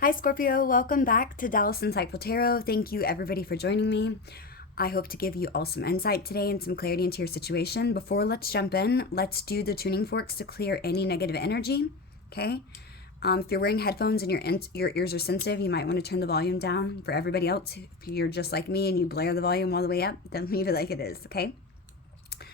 Hi Scorpio, welcome back to Dallas Insightful Tarot. Thank you everybody for joining me. I hope to give you all some insight today and some clarity into your situation. Before let's jump in, let's do the tuning forks to clear any negative energy, okay? If you're wearing headphones and your ears are sensitive, you might want to turn the volume down. For everybody else, if you're just like me and you blare the volume all the way up, then leave it like it is, okay?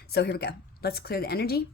So here we go. Let's clear the energy.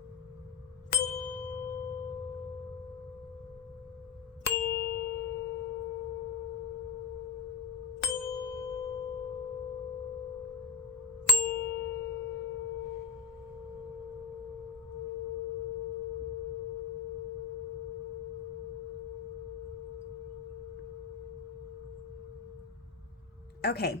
Okay,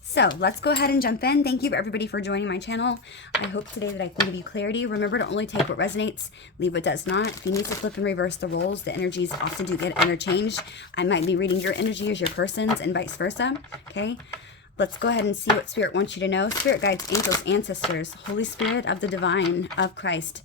so let's go ahead and jump in. Thank you everybody for joining my channel. I hope today that I can give you clarity. Remember to only take what resonates, leave what does not. If you need to flip and reverse the roles, the energies often do get interchanged. I might be reading your energy as your person's and vice versa, okay? Let's go ahead and see what Spirit wants you to know. Spirit guides, angels, ancestors, Holy Spirit of the divine, of Christ.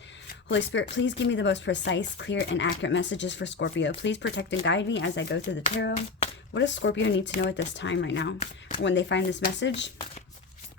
Holy Spirit, please give me the most precise, clear, and accurate messages for Scorpio. Please protect and guide me as I go through the tarot. What does Scorpio need to know at this time right now? Or when they find this message,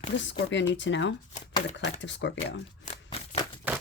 what does Scorpio need to know for the collective Scorpio?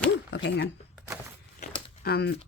Ooh, okay, hang on.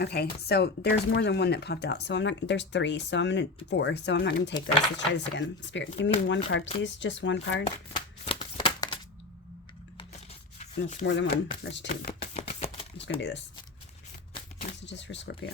Okay, so there's more than one that popped out. So I'm not, there's three, so I'm going to, four. So I'm not going to take those. Let's try this again. Spirit, give me one card, please. Just one card. That's more than one. There's two. I'm just going to do this. Messages for Scorpio.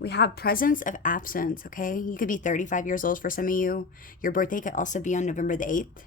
We have presence of absence, okay? You could be 35 years old for some of you. Your birthday could also be on November the 8th.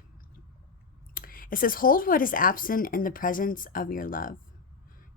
It says, hold what is absent in the presence of your love.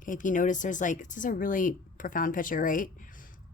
Okay, if you notice, there's like, this is a really profound picture, right?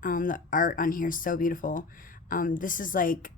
The art on here is so beautiful. This is like,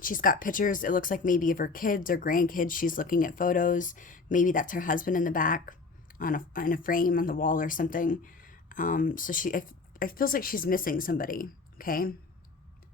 she's got pictures, it looks like maybe of her kids or grandkids. She's looking at photos. Maybe that's her husband in the back on a frame on the wall or something. So it feels like she's missing somebody, okay?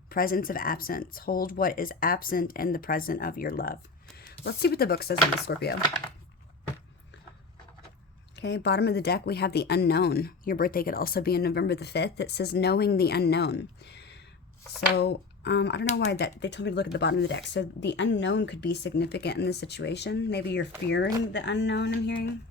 Presence of absence. Hold what is absent in the present of your love. Let's see what the book says on the Scorpio. Okay, bottom of the deck, we have the unknown. Your birthday could also be on November the 5th. It says knowing the unknown. So, I don't know why they told me to look at the bottom of the deck. So the unknown could be significant in this situation. Maybe you're fearing the unknown, I'm hearing.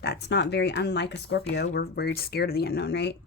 That's not very unlike a Scorpio. We're scared of the unknown, right?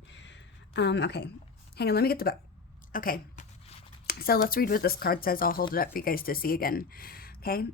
Okay, hang on, let me get the book. Okay, so let's read what this card says. I'll hold it up for you guys to see again, okay?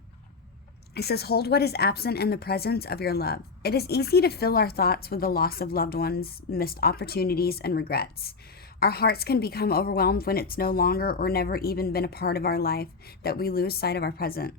It says, hold what is absent in the presence of your love. It is easy to fill our thoughts with the loss of loved ones, missed opportunities, and regrets. Our hearts can become overwhelmed when it's no longer or never even been a part of our life, that we lose sight of our present.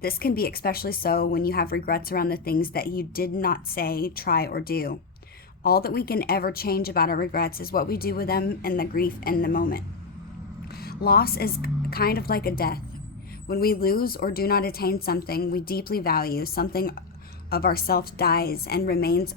This can be especially so when you have regrets around the things that you did not say, try, or do. All that we can ever change about our regrets is what we do with them and the grief in the moment. Loss is kind of like a death. When we lose or do not attain something we deeply value, something of ourself dies and remains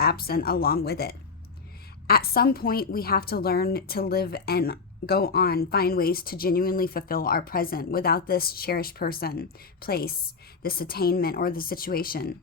absent along with it. At some point, we have to learn to live and go on, find ways to genuinely fulfill our present without this cherished person, place, this attainment, or the situation.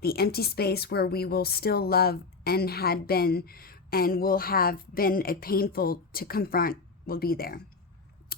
The empty space where we will still love and had been and will have been a painful to confront will be there.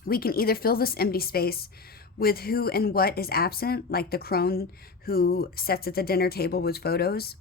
We can either fill this empty space with who and what is absent, like the crone who sits at the dinner table with photos.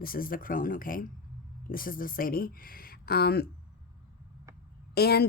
This is the crone, okay? This is this lady. And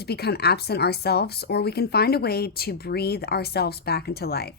become absent ourselves, or we can find a way to breathe ourselves back into life.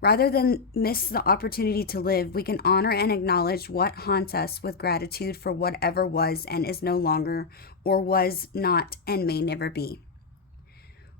Rather than miss the opportunity to live, we can honor and acknowledge what haunts us with gratitude for whatever was and is no longer, or was not and may never be.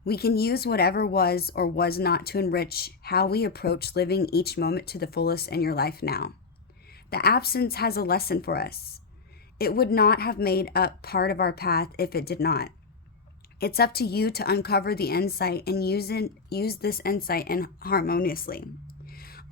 We can use whatever was or was not to enrich how we approach living each moment to the fullest in your life now. The absence has a lesson for us. It would not have made up part of our path if it did not. It's up to you to uncover the insight and use this insight harmoniously.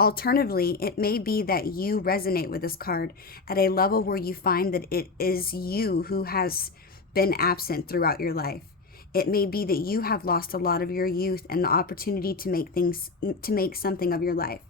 Alternatively, it may be that you resonate with this card at a level where you find that it is you who has been absent throughout your life. It may be that you have lost a lot of your youth and the opportunity to make something of your life.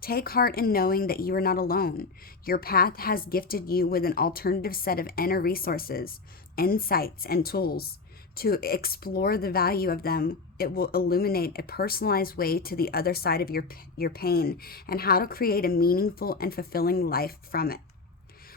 Take heart in knowing that you are not alone. Your path has gifted you with an alternative set of inner resources, insights, and tools. To explore the value of them, it will illuminate a personalized way to the other side of your pain and how to create a meaningful and fulfilling life from it.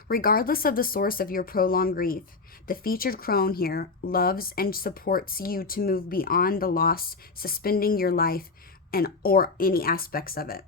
Regardless of the source of your prolonged grief, the featured crone here loves and supports you to move beyond the loss, suspending your life or any aspects of it.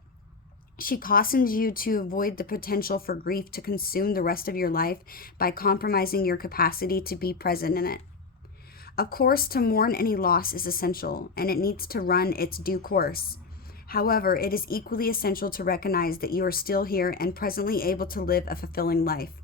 She cautions you to avoid the potential for grief to consume the rest of your life by compromising your capacity to be present in it. Of course, to mourn any loss is essential, and it needs to run its due course. However, it is equally essential to recognize that you are still here and presently able to live a fulfilling life.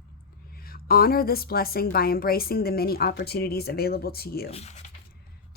Honor this blessing by embracing the many opportunities available to you.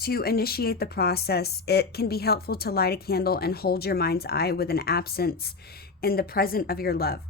To initiate the process, it can be helpful to light a candle and hold your mind's eye with an absence in the present of your love.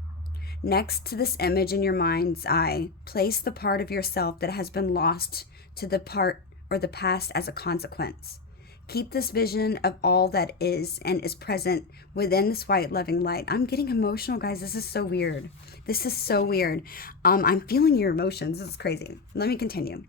Next to this image in your mind's eye, place the part of yourself that has been lost to the part or the past as a consequence. Keep this vision of all that is and is present within this white loving light. I'm getting emotional, guys. This is so weird. This is so weird. I'm feeling your emotions. This is crazy. Let me continue.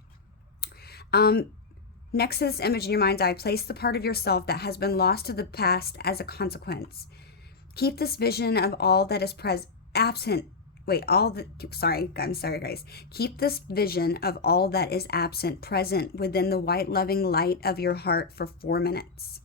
Next to this image in your mind's eye, place the part of yourself that has been lost to the past as a consequence. Keep this vision of all that is absent. I'm sorry, guys. Keep this vision of all that is absent present within the white loving light of your heart for 4 minutes.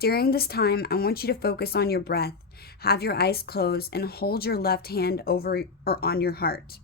During this time, I want you to focus on your breath. Have your eyes closed and hold your left hand over or on your heart.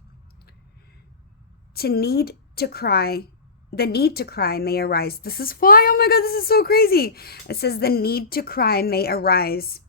The need to cry may arise. This is why, oh my God, this is so crazy. It says the need to cry may arise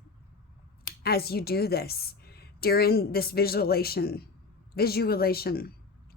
as you do this. During this visualization.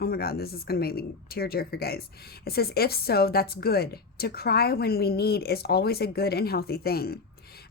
Oh my God, this is going to make me tearjerker, guys. It says, if so, that's good. To cry when we need is always a good and healthy thing.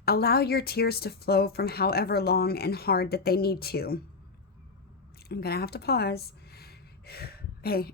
Allow your tears to flow from however long and hard that they need to. I'm going to have to pause. Okay.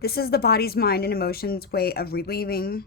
This is the body's, mind, and emotions way of releasing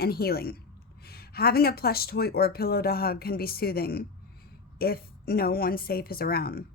and healing. Having a plush toy or a pillow to hug can be soothing if no one safe is around.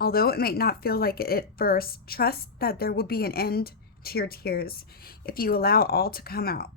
Although it may not feel like it at first, trust that there will be an end to your tears if you allow all to come out.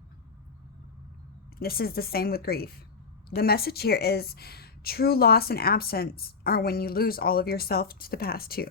This is the same with grief. The message here is true loss and absence are when you lose all of yourself to the past too.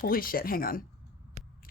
Holy shit, hang on.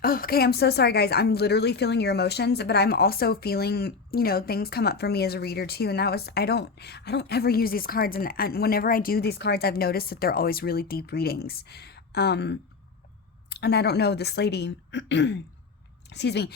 Oh, okay, I'm so sorry, guys. I'm literally feeling your emotions, but I'm also feeling, things come up for me as a reader too. And that was, I don't ever use these cards. And whenever I do these cards, I've noticed that they're always really deep readings. And I don't know, this lady, excuse me,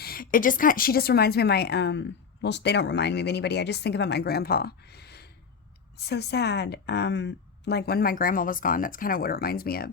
she just reminds me of my, well, they don't remind me of anybody. I just think about my grandpa. So sad. Like when my grandma was gone, that's kind of what it reminds me of.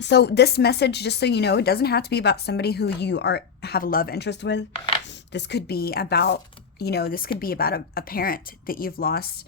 So this message, just so you know, it doesn't have to be about somebody who you have a love interest with. This could be about, a parent that you've lost.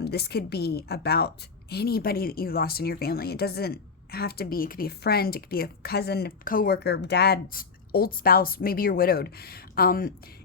This could be about anybody that you lost in your family. It doesn't have to be, it could be a friend, it could be a cousin, a coworker, dad, old spouse, maybe you're widowed.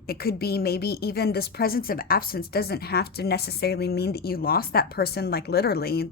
It could be maybe even this presence of absence doesn't have to necessarily mean that you lost that person, like literally,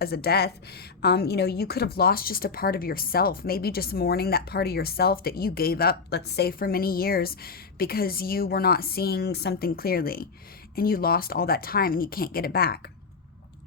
as a death. You could have lost just a part of yourself, maybe just mourning that part of yourself that you gave up, let's say, for many years because you were not seeing something clearly and you lost all that time and you can't get it back.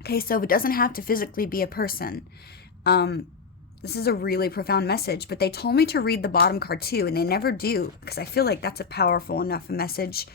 Okay, so it doesn't have to physically be a person. This is a really profound message, but they told me to read the bottom card too, and they never do because I feel like that's a powerful enough message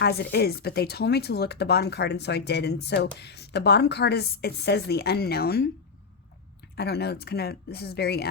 as it is, but they told me to look at the bottom card, and so I did. And so the bottom card it says the unknown. I don't know, this is very,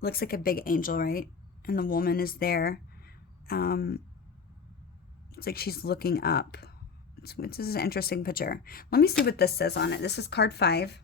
looks like a big angel, right? And the woman is there. It's like she's looking up. This is an interesting picture. Let me see what this says on it. This is card 5.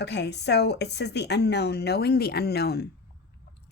Okay, so it says the unknown, knowing the unknown.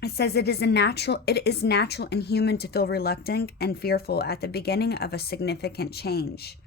It says it is natural and human to feel reluctant and fearful at the beginning of a significant change.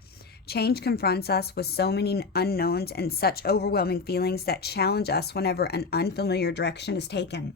Change confronts us with so many unknowns and such overwhelming feelings that challenge us whenever an unfamiliar direction is taken.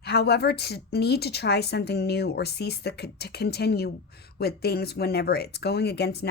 However, to need to try something new or cease to continue with things whenever it's going against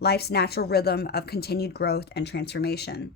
life's natural rhythm of continued growth and transformation.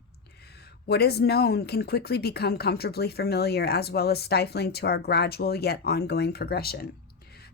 What is known can quickly become comfortably familiar as well as stifling to our gradual yet ongoing progression.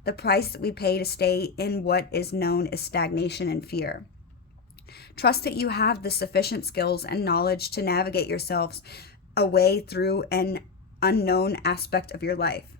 The price that we pay to stay in what is known is stagnation and fear. Trust that you have the sufficient skills and knowledge to navigate yourselves away through an unknown aspect of your life.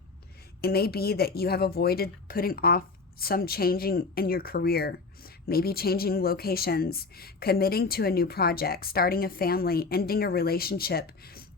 It may be that you have avoided putting off some changing in your career, maybe changing locations, committing to a new project, starting a family, ending a relationship,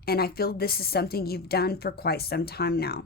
and I feel this is something you've done for quite some time now.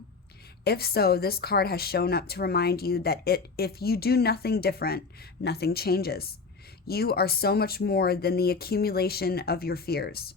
If so, this card has shown up to remind you that if you do nothing different, nothing changes. You are so much more than the accumulation of your fears.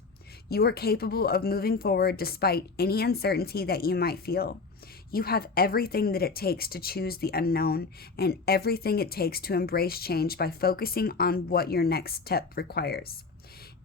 You are capable of moving forward despite any uncertainty that you might feel. You have everything that it takes to choose the unknown and everything it takes to embrace change by focusing on what your next step requires.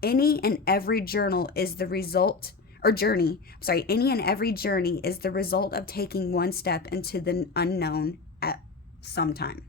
Any and every journey is the result of taking one step into the unknown at some time.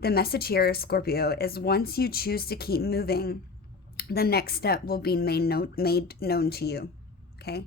The message here, Scorpio, is once you choose to keep moving, the next step will be made known to you. Okay?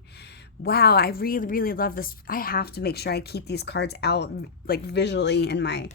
Wow, I really, really love this. I have to make sure I keep these cards out like visually in my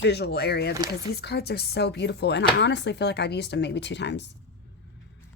visual area because these cards are so beautiful. And I honestly feel like I've used them maybe 2 times.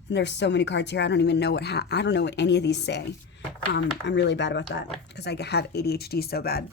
And there's so many cards here. I don't even know I don't know what any of these say. I'm really bad about that because I have ADHD so bad.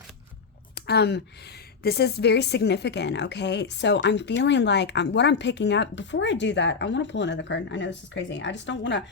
This is very significant, okay? So I'm feeling like what I'm picking up. Before I do that, I want to pull another card. I know this is crazy. I don't want to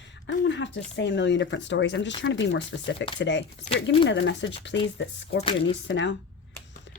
have to say a million different stories. I'm just trying to be more specific today. Spirit, give me another message, please, that Scorpio needs to know.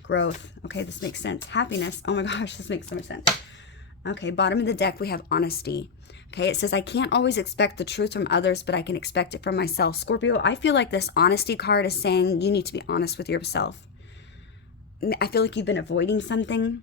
Growth. Okay, this makes sense. Happiness. Oh my gosh, this makes so much sense. Okay, bottom of the deck, we have honesty. Okay, it says, I can't always expect the truth from others, but I can expect it from myself. Scorpio, I feel like this honesty card is saying you need to be honest with yourself. I feel like you've been avoiding something.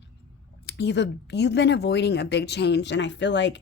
You've been avoiding a big change, and I feel like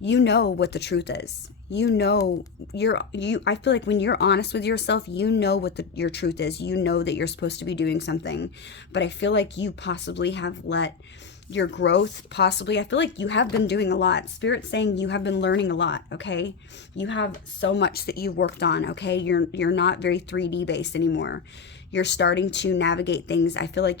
you know what the truth is. I feel like when you're honest with yourself, you know what your truth is. You know that you're supposed to be doing something, but I feel like you possibly have let your growth I feel like you have been doing a lot. Spirit's saying you have been learning a lot, okay? You have so much that you've worked on, okay? You're not very 3D based anymore. You're starting to navigate things. I feel like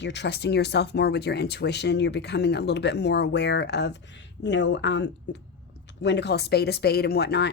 you're trusting yourself more with your intuition. You're becoming a little bit more aware of, when to call a spade and whatnot.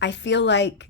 I feel like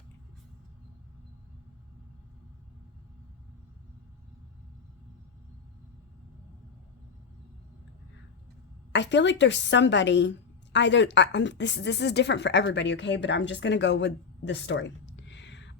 there's somebody, this is different for everybody, okay? But I'm just going to go with this story.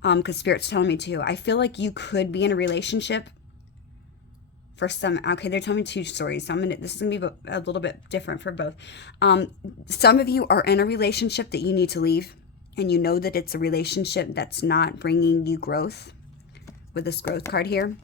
Because Spirit's telling me to. I feel like you could be in a relationship for some. Okay, they're telling me 2 stories. So this is gonna be a little bit different for both. Some of you are in a relationship that you need to leave, and you know that it's a relationship that's not bringing you growth. With this growth card here,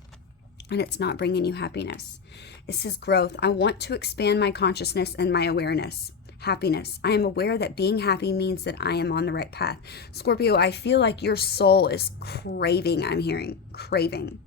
and it's not bringing you happiness. This is growth. I want to expand my consciousness and my awareness. Happiness. I am aware that being happy means that I am on the right path. Scorpio, I feel like your soul is craving. I'm hearing craving.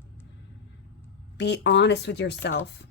Be honest with yourself.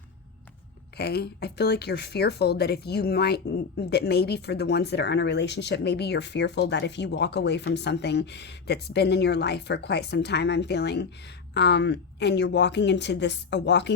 Okay? I feel like you're fearful that that maybe for the ones that are in a relationship, maybe you're fearful that if you walk away from something that's been in your life for quite some time, I'm feeling, and you're walking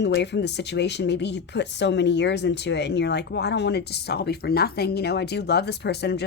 away from the situation, maybe you put so many years into it and you're like, well, I don't want it to just all be for nothing. I do love this person.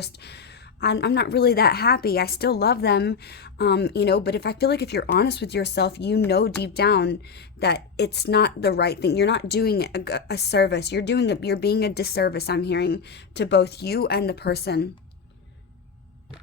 I'm not really that happy. I still love them. But if you're honest with yourself, deep down that it's not the right thing. You're not doing a service. You're being a disservice, I'm hearing, to both you and the person,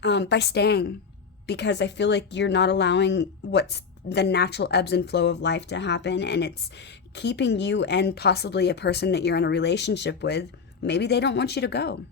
by staying, because I feel like you're not allowing what's the natural ebbs and flow of life to happen, and it's keeping you and possibly a person that you're in a relationship with. Maybe they don't want you to go.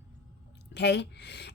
okay?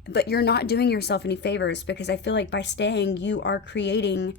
But you're not doing yourself any favors, because I feel like by staying, you are creating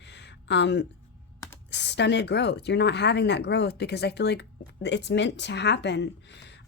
stunted growth. You're not having that growth, because I feel like it's meant to happen.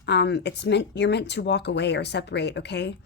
You're meant to walk away or separate, okay?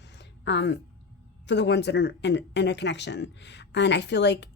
For the ones that are in a connection. And I feel like,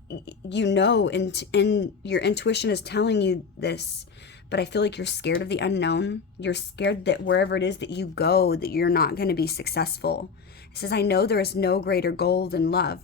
you know, and your intuition is telling you this, but I feel like you're scared of the unknown. You're scared that wherever it is that you go, that you're not going to be successful. It says, I know there is no greater goal than love.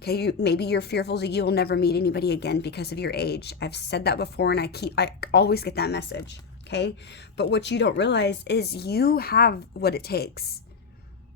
Okay, maybe you're fearful that you will never meet anybody again because of your age. I've said that before, and I always get that message, okay? But what you don't realize is you have what it takes,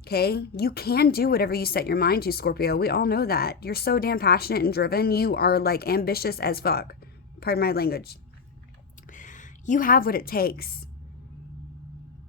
okay? You can do whatever you set your mind to, Scorpio. We all know that. You're so damn passionate and driven. You are, like, ambitious as fuck. Pardon my language. You have what it takes.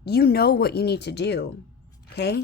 You know what you need to do, okay?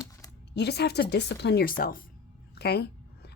You just have to discipline yourself, okay?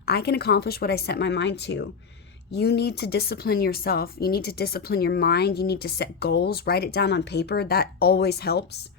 I can accomplish what I set my mind to. You need to discipline yourself. You need to discipline your mind. You need to set goals. Write it down on paper. That always helps.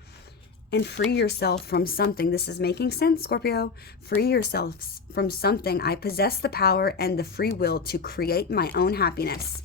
And free yourself from something. This is making sense, Scorpio. Free yourself from something. I possess the power and the free will to create my own happiness,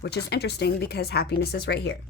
which is interesting because happiness is right here.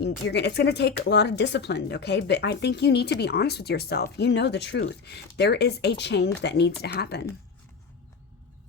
It's going to take a lot of discipline, okay? But I think you need to be honest with yourself. You know the truth. There is a change that needs to happen.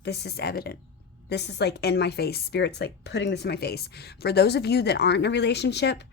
This is evident. This is like in my face. Spirit's like putting this in my face. For those of you that aren't in a relationship,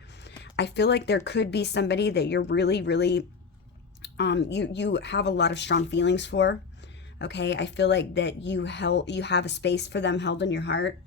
I feel like there could be somebody that you're really, really, you have a lot of strong feelings for, okay? I feel like that you have a space for them held in your heart.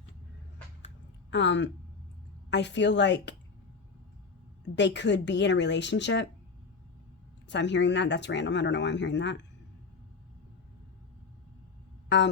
I feel like they could be in a relationship. So I'm hearing that. That's random. I don't know why I'm hearing that.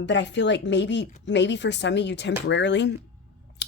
But I feel like maybe for some of you temporarily,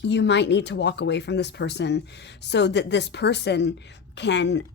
you might need to walk away from this person so that this person can,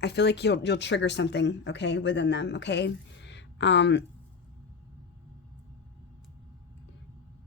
I feel like you'll trigger something, okay, within them, okay?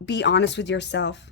Be honest with yourself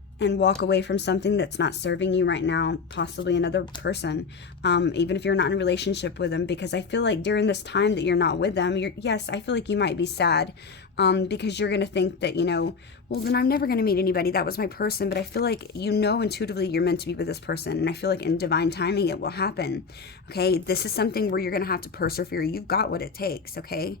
and walk away from something that's not serving you right now, possibly another person, even if you're not in a relationship with them, because I feel like during this time that you're not with them, yes, I feel like you might be sad, because you're going to think that, you know, well, then I'm never going to meet anybody. That was my person. But I feel like, you know, intuitively you're meant to be with this person. And I feel like in divine timing, it will happen. Okay. This is something where you're going to have to persevere. You've got what it takes. Okay.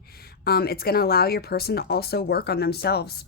It's going to allow your person to also work on themselves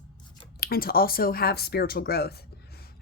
and to also have spiritual growth.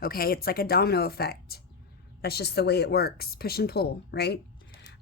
Okay. It's like a domino effect. That's just the way it works. Push and pull. Right.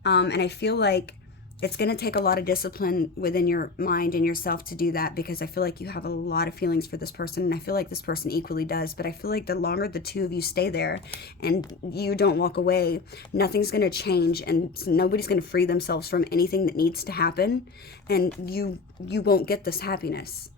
And I feel like it's going to take a lot of discipline within your mind and yourself to do that, because I feel like you have a lot of feelings for this person, and I feel like this person equally does. But I feel like the longer the two of you stay there and you don't walk away, nothing's going to change, and nobody's going to free themselves from anything that needs to happen, and you won't get this happiness.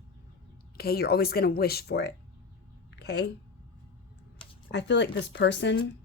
Okay? You're always going to wish for it. Okay? I feel like this person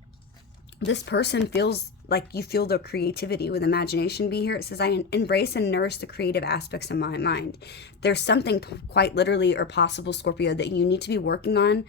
feels like you feel the creativity with imagination be here. It says, I embrace and nourish the creative aspects of my mind. There's something quite literally or possible, Scorpio, that you need to be working on.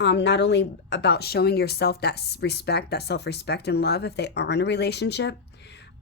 Not only about showing yourself that respect, that self-respect and love if they are in a relationship.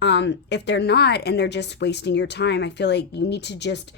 If they're not and they're just wasting your time, I feel like you need to just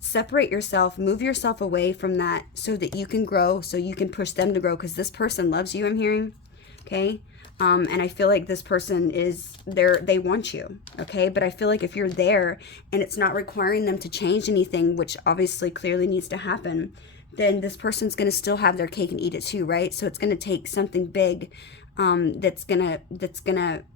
separate yourself, move yourself away from that so that you can grow, so you can push them to grow, because this person loves you, I'm hearing. Okay? And I feel like this person is there, they want you, okay? But I feel like if you're there and it's not requiring them to change anything, which obviously clearly needs to happen, then this person's going to still have their cake and eat it too, right? So it's going to take something big that's going to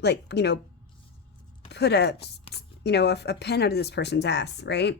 like, you know, put a pin under this person's ass, right?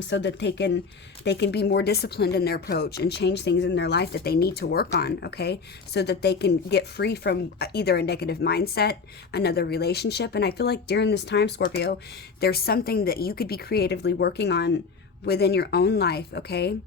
So that they can be more disciplined in their approach and change things in their life that they need to work on, okay? So that they can get free from either a negative mindset, another relationship. And I feel like during this time, Scorpio, there's something that you could be creatively working on within your own life, okay?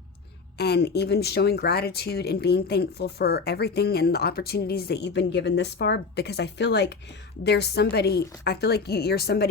And even showing gratitude and being thankful for everything and the opportunities that you've been given this far, because I feel like you're somebody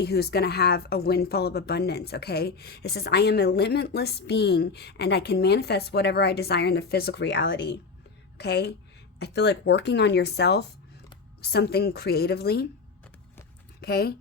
who's going to have a windfall of abundance, okay? It says, I am a limitless being and I can manifest whatever I desire in the physical reality, okay? I feel like working on yourself, something creatively, okay?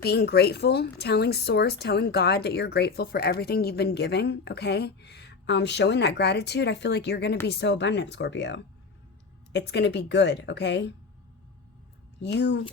Being grateful, telling Source, telling God that you're grateful for everything you've been giving, okay? Showing that gratitude, I feel like you're going to be so abundant, Scorpio. It's going to be good, okay? You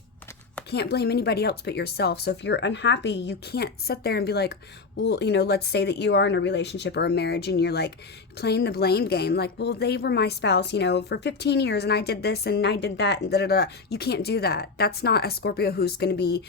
can't blame anybody else but yourself. So if you're unhappy, you can't sit there and be like, well, you know, let's say that you are in a relationship or a marriage and you're like playing the blame game. Like, well, they were my spouse, you know, for 15 years and I did this and I did that and da-da-da. You can't do that. That's not a Scorpio who's going to be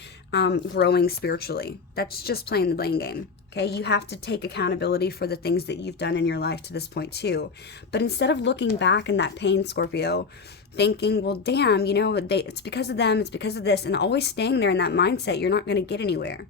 growing spiritually. That's just playing the blame game. Okay, you have to take accountability for the things that you've done in your life to this point too. But instead of looking back in that pain, Scorpio, thinking, well, damn, you know, it's because of them, it's because of this, and always staying there in that mindset, you're not going to get anywhere.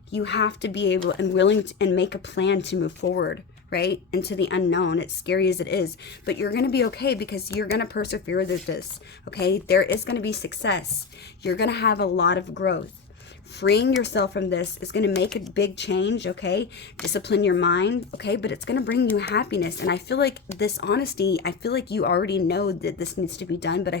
You have to be able and willing to, and make a plan to move forward, right, into the unknown, as scary as it is. But you're going to be okay because you're going to persevere with this, okay? There is going to be success. You're going to have a lot of growth. Freeing yourself from this is going to make a big change, okay? Discipline your mind, okay? But it's going to bring you happiness. And I feel like this honesty, I feel like you already know that this needs to be done, but I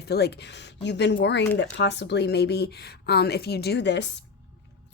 feel like you've been worrying that possibly maybe if you do this,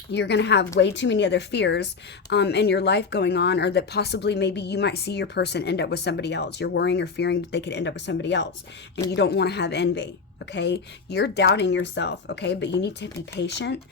you're going to have way too many other fears in your life going on, or that possibly maybe you might see your person end up with somebody else. You're worrying or fearing that they could end up with somebody else, and you don't want to have envy, okay? You're doubting yourself, okay? But you need to be patient.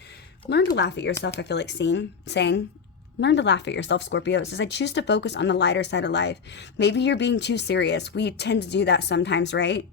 Learn to laugh at yourself, I feel like saying. Learn to laugh at yourself, Scorpio. It says, I choose to focus on the lighter side of life. Maybe you're being too serious. We tend to do that sometimes, right?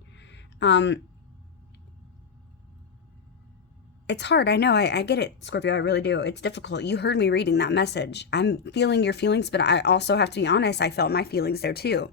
It's hard. I know. I get it, Scorpio. I really do. It's difficult. You heard me reading that message. I'm feeling your feelings, but I also have to be honest. I felt my feelings there too,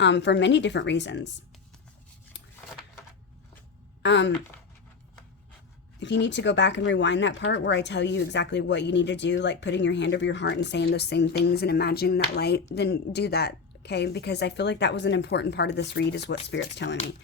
for many different reasons. If you need to go back and rewind that part where I tell you exactly what you need to do, like putting your hand over your heart and saying those same things and imagining that light, then do that, okay? Because I feel like that was an important part of this read, is what Spirit's telling me.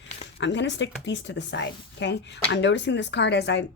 I'm going to stick these to the side, okay? I'm noticing this card as I'm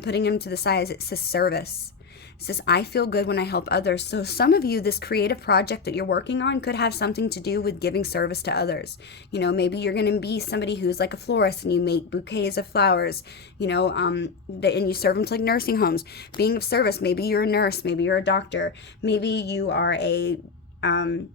putting them to the side. It says service. It says, I feel good when I help others. So some of you, this creative project that you're working on could have something to do with giving service to others. You know, maybe you're going to be somebody who's like a florist and you make bouquets of flowers, you know, and you serve them to like nursing homes. Being of service, maybe you're a nurse, maybe you're a doctor, maybe you are a, you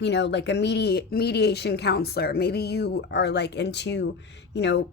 know, like a mediation counselor. Maybe you are like into, you know,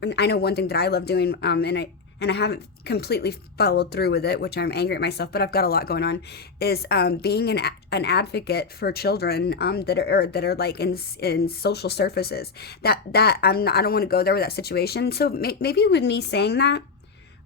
and I know one thing that I love doing, and I haven't completely followed through with it, which I'm angry at myself, but I've got a lot going on, is being an advocate for children that are like in social services. I don't want to go there with that situation. So maybe with me saying that,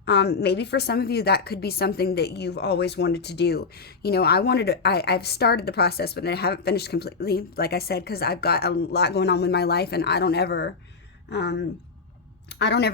maybe for some of you that could be something that you've always wanted to do. You know, I've started the process, but I haven't finished completely, like I said, because I've got a lot going on with my life, and I don't ever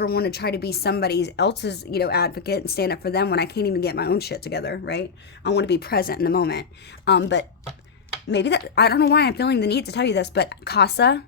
want to try to be somebody else's, you know, advocate and stand up for them when I can't even get my own shit together, right? I want to be present in the moment. But maybe that, I don't know why I'm feeling the need to tell you this, but CASA,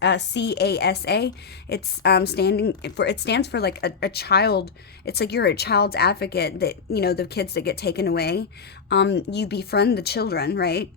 CASA, it's it stands for like a child. It's like you're a child's advocate, that, you know, the kids that get taken away. You befriend the children, right?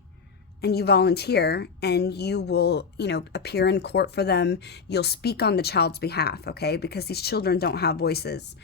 And you volunteer, and you will, you know, appear in court for them. You'll speak on the child's behalf, okay? Because these children don't have voices.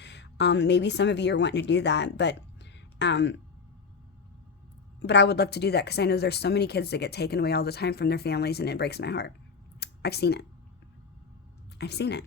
Maybe some of you are wanting to do that, but I would love to do that because I know there's so many kids that get taken away all the time from their families, and it breaks my heart. I've seen it.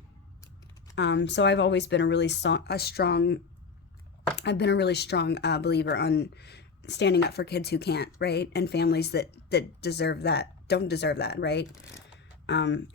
So I've always been a really strong believer on standing up for kids who can't, right? And families that deserve that, don't deserve that, right?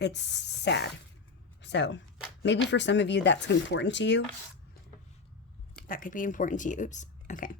It's sad. So maybe for some of you that's important to you. That could be important to you. Oops. Okay.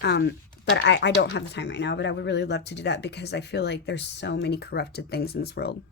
But I don't have the time right now, but I would really love to do that because I feel like there's so many corrupted things in this world.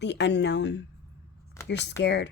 The unknown. You're scared.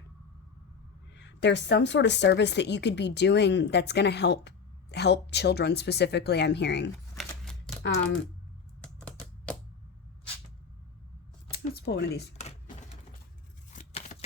There's some sort of service that you could be doing that's going to help children specifically, I'm hearing. Let's pull one of these.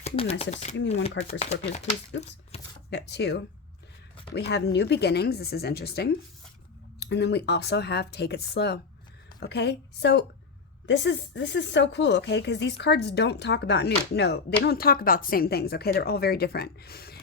Give me a message. Give me one card for Scorpio, please. Oops. We got two. We have new beginnings. This is interesting. And then we also have take it slow. Okay? So This is so cool, okay? Because these cards don't talk about new. No, they don't talk about the same things, okay? They're all very different.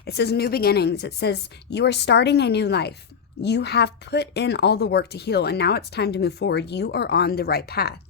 It says new beginnings. It says you are starting a new life. You have put in all the work to heal, and now it's time to move forward. You are on the right path.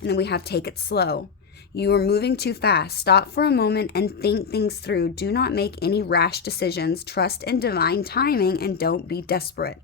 And then we have take it slow. You are moving too fast. Stop for a moment and think things through. Do not make any rash decisions. Trust in divine timing and don't be desperate.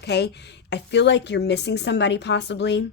Okay? I feel like you're missing somebody possibly.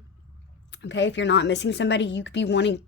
Okay? If you're not missing somebody, you could be wanting,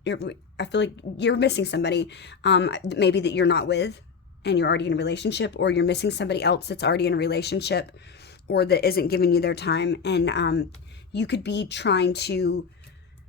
I feel like you're missing somebody maybe that you're not with and you're already in a relationship, or you're missing somebody else that's already in a relationship or that isn't giving you their time. And you could be trying to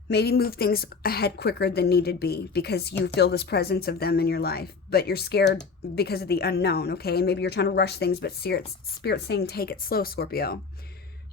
maybe move things ahead quicker than needed be because you feel this presence of them in your life, but you're scared because of the unknown, okay? And maybe you're trying to rush things, but Spirit's saying take it slow, Scorpio.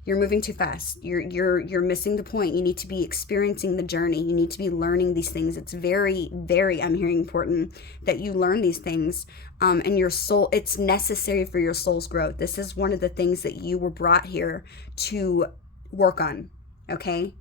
You're moving too fast. You're missing the point. You need to be experiencing the journey. You need to be learning these things. It's very, very, I'm hearing, important that you learn these things. And your soul, it's necessary for your soul's growth. This is one of the things that you were brought here to work on, okay?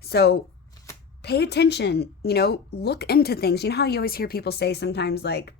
So pay attention, look into things. You know how you always hear people say sometimes like,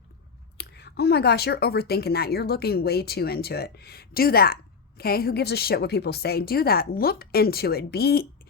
oh my gosh, you're overthinking that. You're looking way too into it. Do that. Okay. Who gives a shit what people say? Do that. Look into it.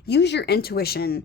Use your intuition.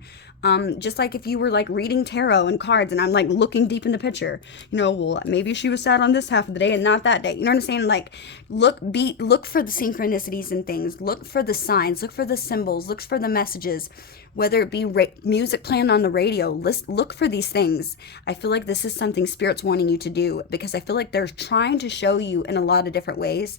Just like if you were like reading tarot and cards and I'm like looking deep in the picture, well, maybe she was sad on this half of the day and not that day. You know what I'm saying? Like look for the synchronicities and things. Look for the signs, look for the symbols, look for the messages, whether it be music playing on the radio. Look for these things. I feel like this is something Spirit's wanting you to do because I feel like they're trying to show you in a lot of different ways.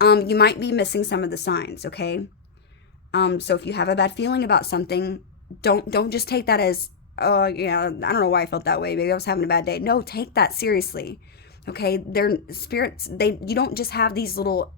You might be missing some of the signs. Okay. So if you have a bad feeling about something, don't just take that as, oh yeah, I don't know why I felt that way. Maybe I was having a bad day. No, take that seriously. Okay. They're spirits. You don't just have these little,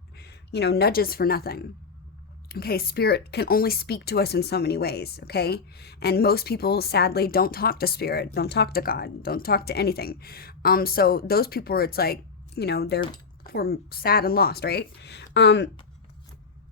nudges for nothing. Okay. Spirit can only speak to us in so many ways. Okay. And most people sadly don't talk to Spirit, don't talk to God, don't talk to anything. So those people where it's like, they're poor, sad and lost. Right.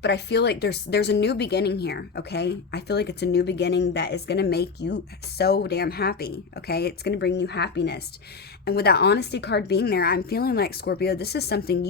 But I feel like there's a new beginning here, okay? I feel like it's a new beginning that is going to make you so damn happy, okay? It's going to bring you happiness. And with that honesty card being there, I'm feeling like, Scorpio, this is something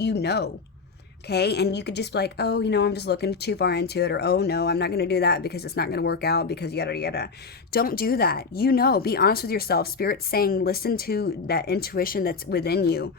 okay? And you could just be like, oh, I'm just looking too far into it, or oh, no, I'm not going to do that because it's not going to work out because yada, yada. Don't do that. Be honest with yourself. Spirit's saying listen to that intuition that's within you.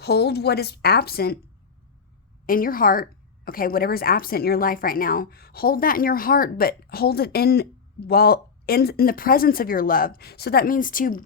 Hold what is absent in your heart. Okay, whatever is absent in your life right now, hold that in your heart, but hold it in the presence of your love. So that means to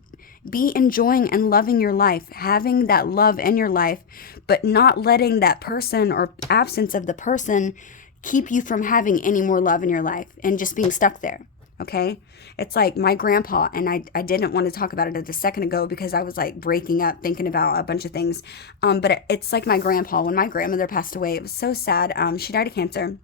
be enjoying and loving your life, having that love in your life, but not letting that person or absence of the person keep you from having any more love in your life and just being stuck there. Okay, it's like my grandpa, and I didn't want to talk about it a second ago because I was like breaking up, thinking about a bunch of things. But it's like my grandpa. When my grandmother passed away, it was so sad. She died of cancer.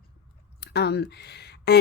And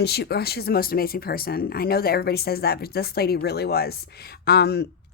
she was the most amazing person. I know that everybody says that, but this lady really was.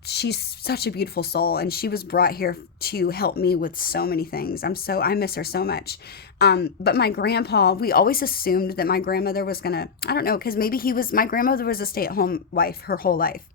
She's such a beautiful soul, and she was brought here to help me with so many things. I miss her so much. But my grandpa, we always assumed that my grandmother was gonna, I don't know, because maybe my grandmother was a stay-at-home wife her whole life.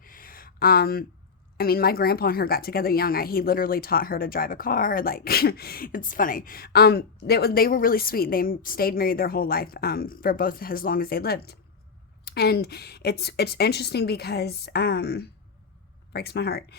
My grandpa and her got together young. He literally taught her to drive a car. Like, it's funny. They were really sweet. They stayed married their whole life, for both as long as they lived. And it's interesting because, breaks my heart.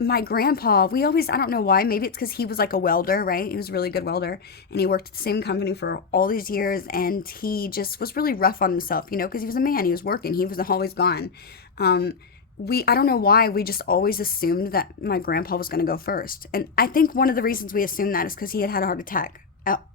My grandpa, I don't know why, maybe it's because he was like a welder, right? He was a really good welder, and he worked at the same company for all these years, and he just was really rough on himself, because he was a man, he was working, he was always gone. I don't know why, we just always assumed that my grandpa was going to go first. And I think one of the reasons we assumed that is because he had a heart attack.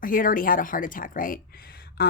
He had already had a heart attack, right?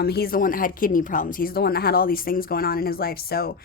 He's the one that had kidney problems. He's the one that had all these things going on in his life. So,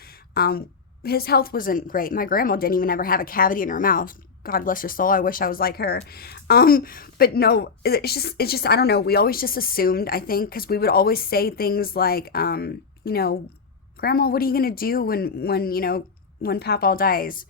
his health wasn't great. My grandma didn't even ever have a cavity in her mouth. God bless her soul. I wish I was like her. But no, it's just, I don't know. We always just assumed, I think, because we would always say things like, Grandma, what are you going to do when Papa dies?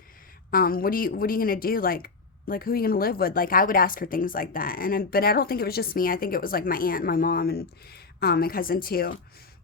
What are you going to do? Like, who are you going to live with? Like, I would ask her things like that. But I don't think it was just me. I think it was like my aunt, my mom, and my cousin too.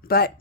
But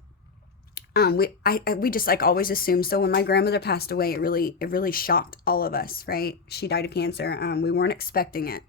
We just like always assumed. So when my grandmother passed away, it really shocked all of us, right? She died of cancer. We weren't expecting it.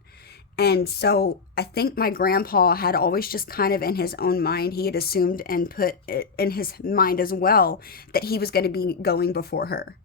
And so I think my grandpa had always just kind of in his own mind, he had assumed and put it in his mind as well that he was going to be going before her.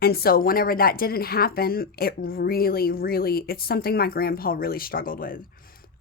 And so whenever that didn't happen, it really, it's something my grandpa really struggled with.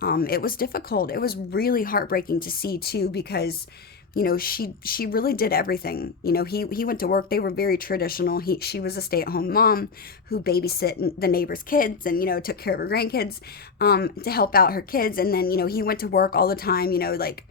It was difficult. It was really heartbreaking to see too, because, you know, she really did everything. You know, he went to work. They were very traditional. She was a stay-at-home mom who babysit the neighbors' kids and, you know, took care of her grandkids, to help out her kids. And then, you know, he went to work all the time, you know, like,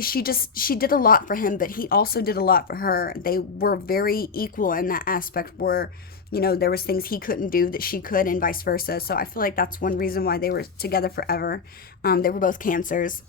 she did a lot for him, but he also did a lot for her. They were very equal in that aspect where, you know, there was things he couldn't do that she could, and vice versa. So I feel like that's one reason why they were together forever. They were both cancers.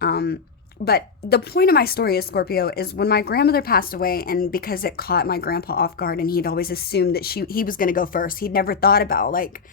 But the point of my story is, Scorpio, is when my grandmother passed away, and because it caught my grandpa off guard, and he'd always assumed that he was going to go first. He'd never thought about, like,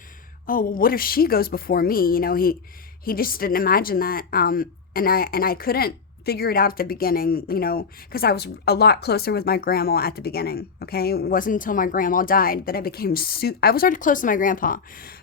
oh, well, what if she goes before me? You know, he just didn't imagine that. And I couldn't figure it out at the beginning, you know, because I was a lot closer with my grandma at the beginning. Okay, it wasn't until my grandma died that I became I was already close to my grandpa,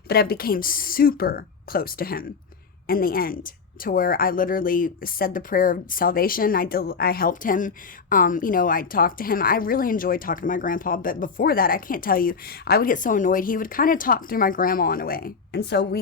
but I became super close to him in the end, to where I literally said the prayer of salvation. I helped him. You know, I talked to him. I really enjoyed talking to my grandpa, but before that, I can't tell you, I would get so annoyed. He would kind of talk through my grandma in a way. And so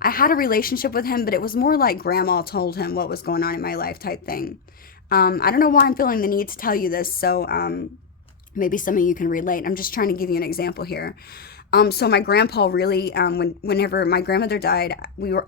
I had a relationship with him, but it was more like grandma told him what was going on in my life type thing. I don't know why I'm feeling the need to tell you this, so maybe some of you can relate. I'm just trying to give you an example here. So my grandpa really, whenever my grandmother died,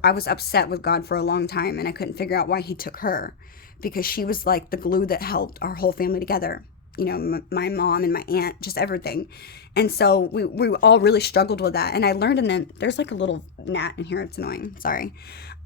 I was upset with God for a long time, and I couldn't figure out why he took her, because she was like the glue that held our whole family together. You know, my mom and my aunt, just everything. And so we all really struggled with that. And I learned, and then there's like a little gnat in here. It's annoying. Sorry.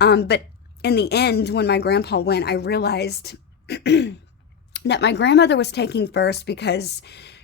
But in the end, when my grandpa went, I realized that my grandmother was taking first because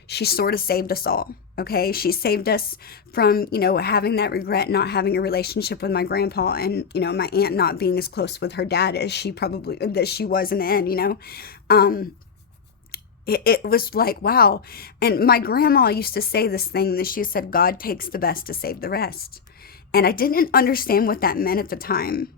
she sort of saved us all. Okay, she saved us from, you know, having that regret, not having a relationship with my grandpa, and, you know, my aunt not being as close with her dad as she was in the end, you know. It was like, wow. And my grandma used to say this thing that she said, God takes the best to save the rest. And I didn't understand what that meant at the time.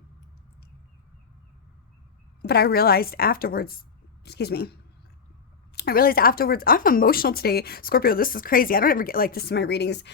But I realized afterwards, I'm emotional today, Scorpio. This is crazy. I don't ever get like this in my readings.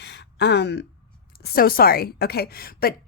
So sorry. Okay. But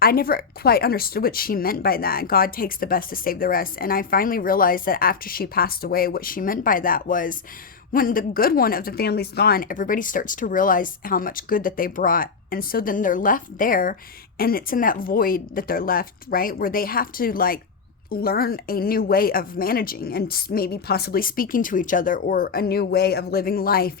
I never quite understood what she meant by that. God takes the best to save the rest. And I finally realized that after she passed away, what she meant by that was, when the good one of the family's gone, everybody starts to realize how much good that they brought. And so then they're left there, and it's in that void that they're left, right? Where they have to like learn a new way of managing and maybe possibly speaking to each other, or a new way of living life,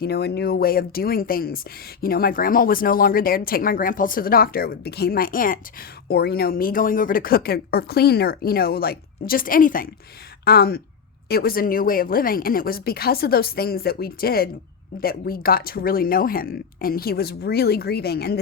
you know, a new way of doing things. You know, my grandma was no longer there to take my grandpa to the doctor. It became my aunt, or, you know, me going over to cook or clean, or, you know, like just anything. It was a new way of living, and it was because of those things that we did that we got to really know him. And he was really grieving, and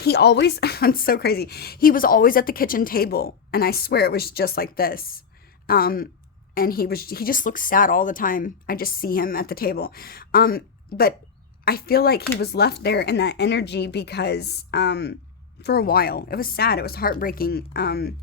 he always it's so crazy, he was always at the kitchen table, and I swear it was just like this, and he just looked sad all the time. I just see him at the table, but I feel like he was left there in that energy because for a while it was sad, it was heartbreaking.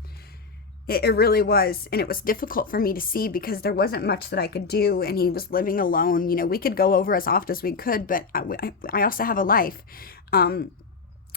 It really was. And it was difficult for me to see because there wasn't much that I could do, and he was living alone. You know, we could go over as often as we could, but I also have a life. But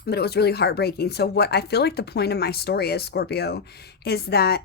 it was really heartbreaking. So what I feel like the point of my story is, Scorpio, is that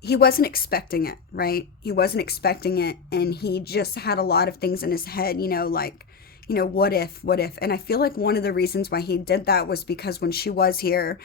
he wasn't expecting it, right? He wasn't expecting it, and he just had a lot of things in his head, you know, like, you know, what if? And I feel like one of the reasons why he did that was because when she was here,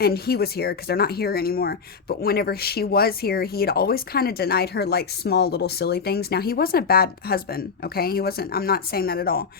and he was here, because they're not here anymore, but whenever she was here, he had always kind of denied her like small little silly things. Now, he wasn't a bad husband, okay? I'm not saying that at all.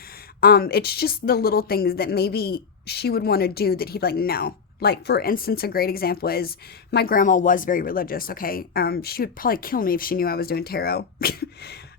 It's just the little things that maybe she would want to do that he'd like, no. Like, for instance, a great example is my grandma was very religious, okay? She would probably kill me if she knew I was doing tarot.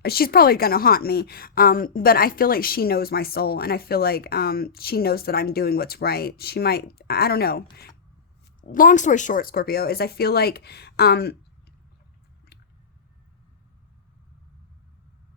She's probably going to haunt me. But I feel like she knows my soul, and I feel like she knows that I'm doing what's right. She might, I don't know. Long story short, Scorpio, is I feel like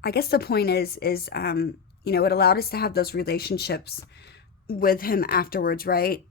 I guess the point is, you know, it allowed us to have those relationships with him afterwards, right?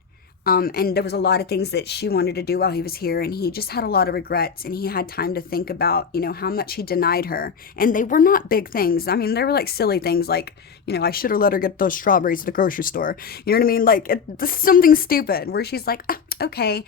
And there was a lot of things that she wanted to do while he was here, and he just had a lot of regrets, and he had time to think about, you know, how much he denied her. And they were not big things. I mean, they were like silly things like, you know, I should have let her get those strawberries at the grocery store. You know what I mean? Like, it's something stupid where she's like, oh, okay.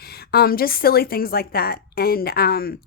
Just silly things like that. And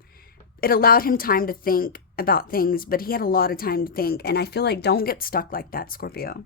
it allowed him time to think about things, but he had a lot of time to think. And I feel like don't get stuck like that, Scorpio.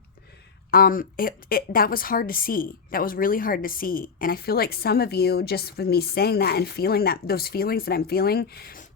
That was hard to see. That was really hard to see. And I feel like some of you, just with me saying that and feeling that, those feelings that I'm feeling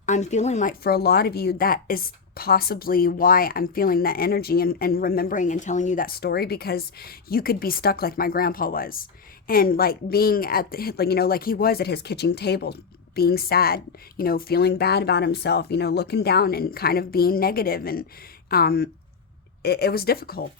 like for a lot of you, that is possibly why I'm feeling that energy and remembering and telling you that story, because you could be stuck like my grandpa was. And like being at the, like, you know, like he was at his kitchen table, being sad, you know, feeling bad about himself, you know, looking down and kind of being negative. And it was difficult.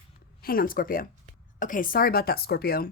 Hang on, Scorpio. Okay, sorry about that, Scorpio.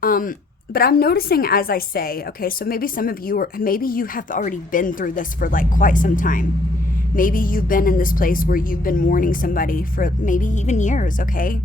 But I'm noticing as I say, okay, so maybe some of you, maybe you have already been through this for like quite some time. Maybe you've been in this place where you've been mourning somebody for maybe even years, okay?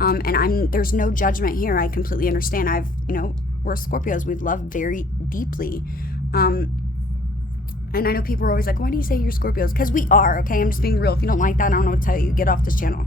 And there's no judgment here. I completely understand. You know, we're Scorpios. We love very deeply. And I know people are always like, why do you say you're Scorpios? Because we are, okay? I'm just being real. If you don't like that, I don't know what to tell you. Get off this channel.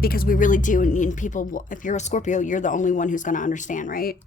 Because we really do. And people, if you're a Scorpio, you're the only one who's going to understand, right?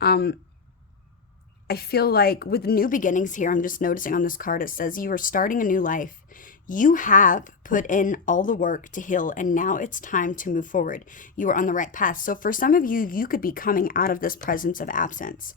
I feel like with new beginnings here, I'm just noticing on this card, it says you are starting a new life. You have put in all the work to heal, and now it's time to move forward. You are on the right path. So for some of you, you could be coming out of this presence of absence.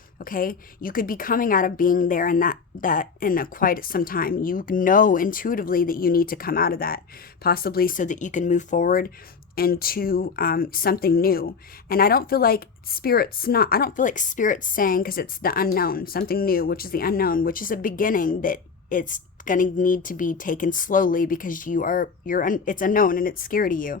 Okay, you could be coming out of being there and that in quite some time. You know intuitively that you need to come out of that, possibly so that you can move forward into something new. And I don't feel like Spirit's saying, because it's the unknown, something new, which is the unknown, which is a beginning, that it's going to need to be taken slowly because it's unknown and it's scary to you.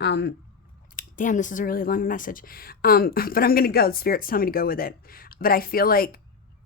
Damn, this is a really long message. But I'm going to go. Spirit's telling me to go with it. But I feel like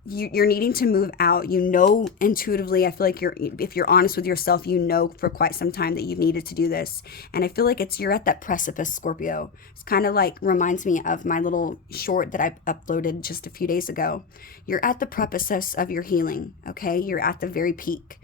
you're needing to move out. You know intuitively, I feel like if you're honest with yourself, you know for quite some time that you've needed to do this. And I feel like you're at that precipice, Scorpio. It's kind of like reminds me of my little short that I uploaded just a few days ago. You're at the precipice of your healing, okay? You're at the very peak.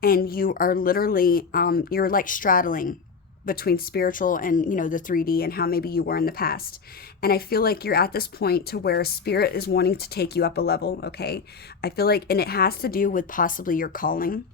And you are literally, you're like straddling between spiritual and, you know, the 3D and how maybe you were in the past. And I feel like you're at this point to where Spirit is wanting to take you up a level, okay? I feel like, and it has to do with possibly your calling,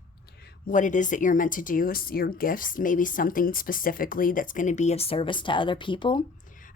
what it is that you're meant to do, your gifts, maybe something specifically that's going to be of service to other people,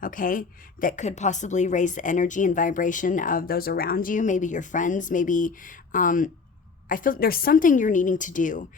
okay? That could possibly raise the energy and vibration of those around you, maybe your friends, maybe, I feel there's something you're needing to do.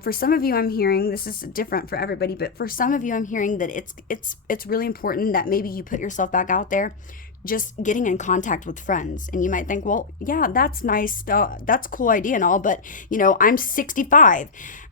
For some of you, I'm hearing, this is different for everybody, but for some of you, I'm hearing that it's really important that maybe you put yourself back out there, just getting in contact with friends. And you might think, well, yeah, that's nice. That's a cool idea and all, but, you know, I'm 65.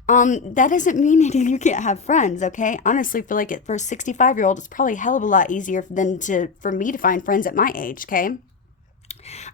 That doesn't mean you can't have friends, okay? Honestly, I feel like for a 65-year-old, it's probably a hell of a lot easier for me to find friends at my age, okay?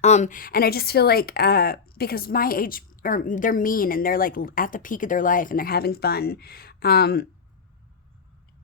And I just feel like, because my age, or they're mean and they're like at the peak of their life and they're having fun.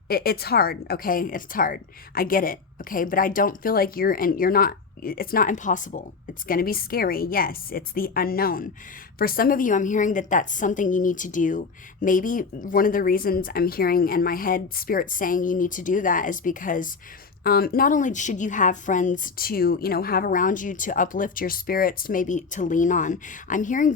It's hard, okay? It's hard. I get it, okay? But I don't feel like it's not impossible. It's going to be scary. Yes, it's the unknown. For some of you, I'm hearing that that's something you need to do. Maybe one of the reasons I'm hearing in my head Spirit saying you need to do that is because not only should you have friends to, you know, have around you to uplift your spirits, maybe to lean on. I'm hearing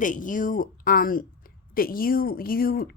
that you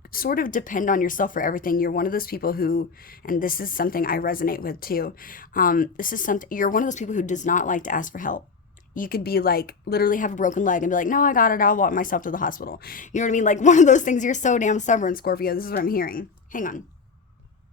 sort of depend on yourself for everything. You're one of those people who, and this is something I resonate with too. You're one of those people who does not like to ask for help. You could be like, literally have a broken leg and be like, no, I got it. I'll walk myself to the hospital. You know what I mean? Like one of those things. You're so damn stubborn, Scorpio. This is what I'm hearing. Hang on.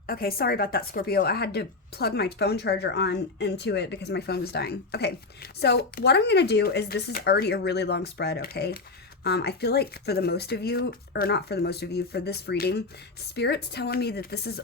Okay, sorry about that, Scorpio. I had to plug my phone charger into it because my phone was dying. Okay, so what I'm going to do is, this is already a really long spread, okay? I feel like for the most of you, or not for the most of you, for this reading, Spirit's telling me that this is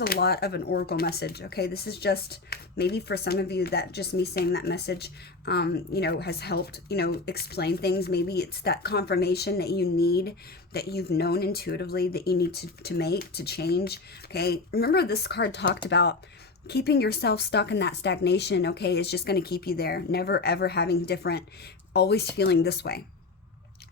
a lot of an oracle message, okay? This is just, maybe for some of you, that just me saying that message, you know, has helped, you know, explain things. Maybe it's that confirmation that you need, that you've known intuitively that you need to make, to change, okay? Remember, this card talked about keeping yourself stuck in that stagnation, okay, is just going to keep you there. Never, ever having different, always feeling this way.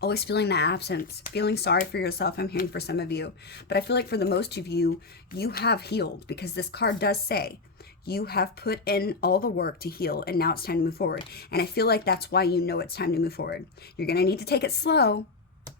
Always feeling that absence, feeling sorry for yourself. I'm hearing for some of you. But I feel like for the most of you, you have healed, because this card does say you have put in all the work to heal, and now it's time to move forward. And I feel like that's why you know it's time to move forward. You're going to need to take it slow,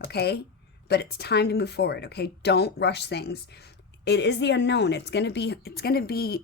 okay? But it's time to move forward, okay? Don't rush things. It is the unknown. It's gonna be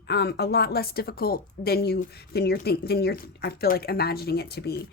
a lot less difficult than you're I feel like imagining it to be,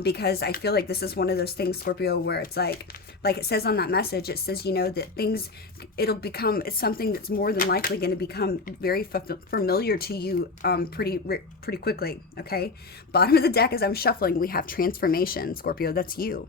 because I feel like this is one of those things, Scorpio, where it's like it says on that message, it says, you know, that things, it's something that's more than likely going to become very familiar to you pretty quickly, okay? Bottom of the deck, as I'm shuffling, we have transformation, Scorpio. That's you.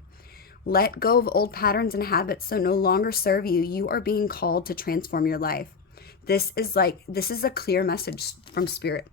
Let go of old patterns and habits so no longer serve you. You are being called to transform your life. This is a clear message from Spirit.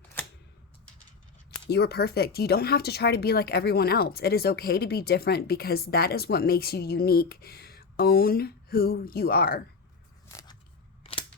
You are perfect. You don't have to try to be like everyone else. It is okay to be different, because that is what makes you unique. Own who you are.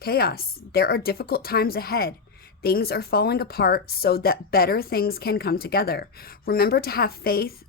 Chaos. There are difficult times ahead. Things are falling apart so that better things can come together. Remember to have faith.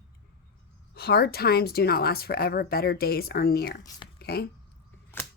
Hard times do not last forever. Better days are near. Okay.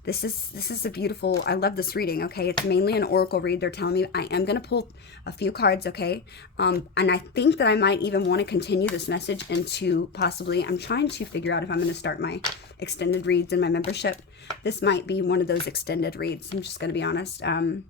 This is a beautiful, I love this reading, okay? It's mainly an oracle read. They're telling me I am going to pull a few cards, okay? And I think that I might even want to continue this message into possibly, I'm trying to figure out if I'm going to start my extended reads in my membership. This might be one of those extended reads. I'm just going to be honest. I've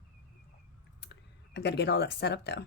got to get all that set up, though.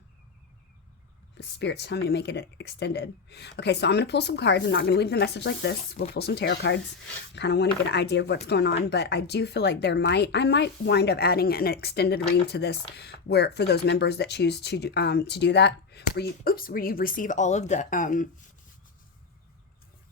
The Spirit's telling me to make it extended. Okay, so I'm going to pull some cards. I'm not going to leave the message like this. We'll pull some tarot cards. I kind of want to get an idea of what's going on, but I do feel like I might wind up adding an extended reading to this, where for those members that choose to do that, where you receive all of the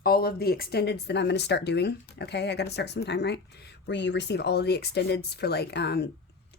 extendeds that I'm going to start doing. Okay, I got to start sometime, right? Where you receive all of the extendeds for like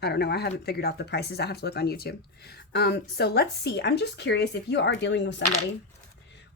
I don't know. I haven't figured out the prices. I have to look on YouTube. So let's see. I'm just curious, if you are dealing with somebody,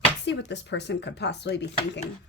let's see what this person could possibly be thinking,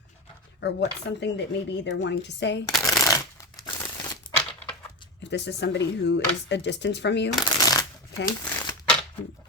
or what's something that maybe they're wanting to say. If this is somebody who is a distance from you, okay?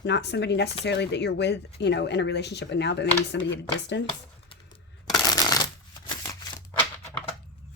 Not somebody necessarily that you're with, you know, in a relationship with now, but maybe somebody at a distance.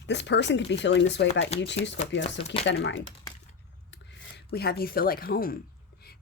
This person could be feeling this way about you too, Scorpio, so keep that in mind. We have you feel like home.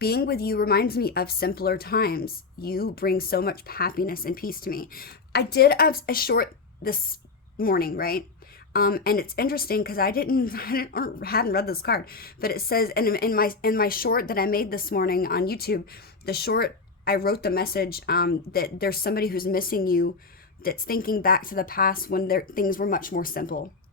Being with you reminds me of simpler times. You bring so much happiness and peace to me. I did a short this morning, right? And it's interesting because I hadn't read this card, but it says in my short that I made this morning on YouTube, the short, I wrote the message that there's somebody who's missing you, that's thinking back to the past when things were much more simple.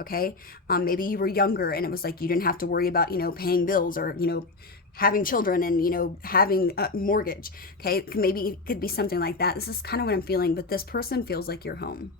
Okay. Maybe you were younger and it was like, you didn't have to worry about, you know, paying bills, or, you know, having children and, you know, having a mortgage. Okay. Maybe it could be something like that. This is kind of what I'm feeling, but this person feels like you're home.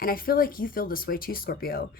And I feel like you feel this way too, Scorpio.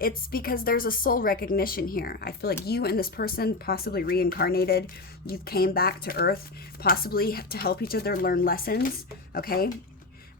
It's because there's a soul recognition here. I feel like you and this person possibly reincarnated. You came back to Earth, possibly to help each other learn lessons. Okay.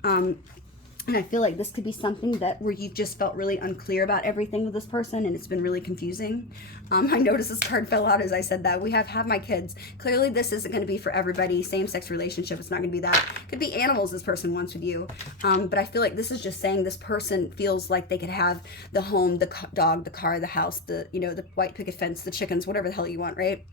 And I feel like this could be something where you've just felt really unclear about everything with this person, and it's been really confusing. I noticed this card fell out as I said that. We have my kids. Clearly this isn't going to be for everybody. Same-sex relationship, it's not going to be that. It could be animals this person wants with you. But I feel like this is just saying this person feels like they could have the home, the dog, the car, the house, the white picket fence, the chickens, whatever the hell you want, right?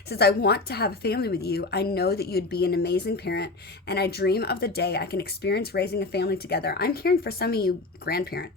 It says, I want to have a family with you. I know that you'd be an amazing parent, and I dream of the day I can experience raising a family together. I'm hearing for some of you, grandparent.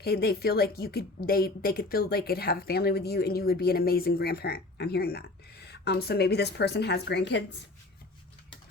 Okay, they feel like they could feel they could have a family with you, and you would be an amazing grandparent. I'm hearing that. So maybe this person has grandkids.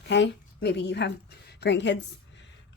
Okay, maybe you have grandkids.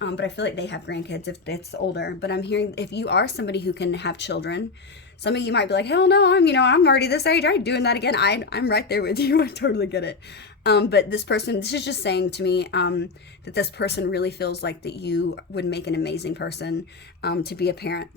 But I feel like they have grandkids if it's older. But I'm hearing if you are somebody who can have children, some of you might be like, hell no, I'm already this age. I ain't doing that again. I'm right there with you. I totally get it. But this is just saying to me that this person really feels like that you would make an amazing person to be a parent.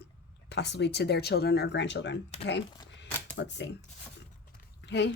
possibly to their children or grandchildren. Okay, let's see. Okay,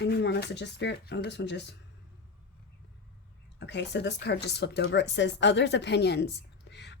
any more messages, Spirit? Oh, this one just... Okay, so this card just flipped over. It says, others' opinions.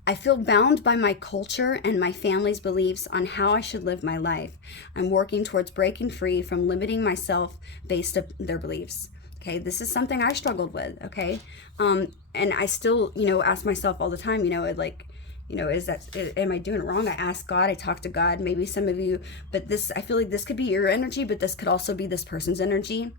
I feel bound by my culture and my family's beliefs on how I should live my life. I'm working towards breaking free from limiting myself based on their beliefs. Okay, this is something I struggled with, okay? And I still, you know, ask myself all the time, you know, like, you know, am I doing it wrong? I ask God, I talk to God, maybe some of you, but this, I feel like this could be your energy, but this could also be this person's energy.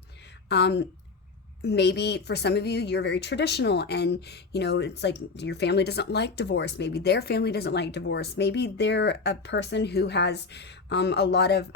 Maybe for some of you, you're very traditional and, you know, it's like your family doesn't like divorce. Maybe their family doesn't like divorce. Maybe they're a person who has a lot of,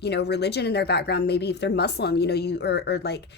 you know, religion in their background. Maybe if they're Muslim, you know, you or like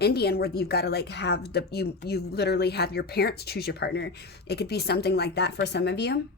Indian, where you've got to like have you literally have your parents choose your partner. It could be something like that for some of you.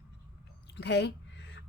Okay.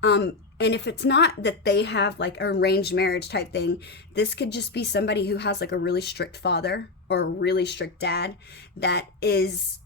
And if it's not that they have like arranged marriage type thing, this could just be somebody who has like a really strict father or a really strict dad that is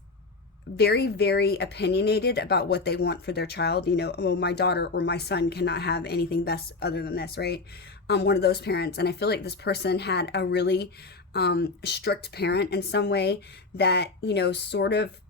very, very opinionated about what they want for their child. You know, well, my daughter or my son cannot have anything best other than this, right? One of those parents. And I feel like this person had a really strict parent in some way that, you know, sort of,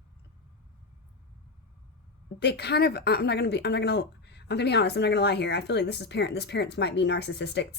they kind of, I'm going to be honest, I'm not gonna lie here. I feel like this parent might be narcissistic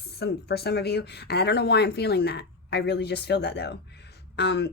for some of you, and I don't know why I'm feeling that. I really just feel that though.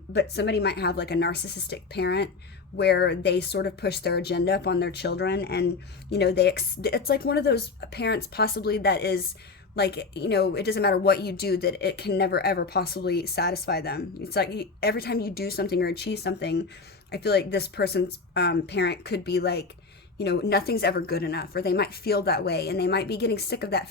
But somebody might have like a narcissistic parent where they sort of push their agenda upon their children, and you know, it's like one of those parents possibly that is like, you know, it doesn't matter what you do, that it can never ever possibly satisfy them. It's like every time you do something or achieve something, I feel like this person's parent could be like, you know, nothing's ever good enough, or they might feel that way, and they might be getting sick of that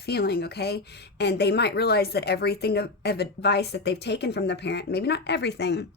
feeling, okay? And they might realize that everything of advice that they've taken from their parent, maybe not everything,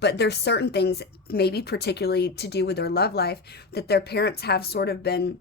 but there's certain things, maybe particularly to do with their love life, that their parents have sort of been,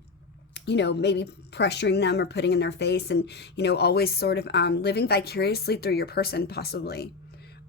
you know, maybe pressuring them or putting in their face, and, you know, always sort of living vicariously through your person, possibly.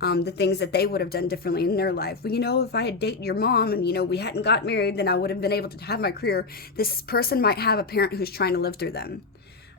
The things that they would have done differently in their life. Well, you know, if I had dated your mom and, you know, we hadn't got married, then I would have been able to have my career. This person might have a parent who's trying to live through them.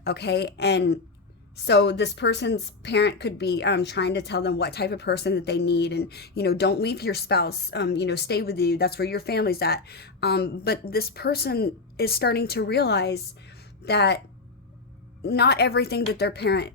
Okay. And so this person's parent could be trying to tell them what type of person that they need. And, you know, don't leave your spouse, you know, stay with you. That's where your family's at. But this person is starting to realize that not everything that their parent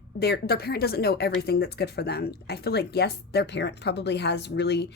doesn't know everything that's good for them. I feel like, yes, their parent probably has really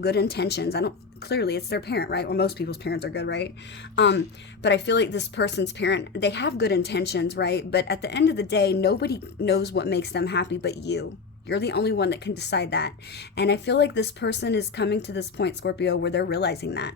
good intentions. Clearly it's their parent, right? Or most people's parents are good, right? But I feel like this person's parent, they have good intentions, right? But at the end of the day, nobody knows what makes them happy but you. You're the only one that can decide that. And I feel like this person is coming to this point, Scorpio, where they're realizing that.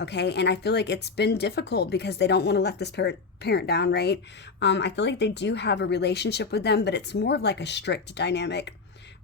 Okay, and I feel like it's been difficult because they don't want to let this parent down, right? I feel like they do have a relationship with them, but it's more of like a strict dynamic.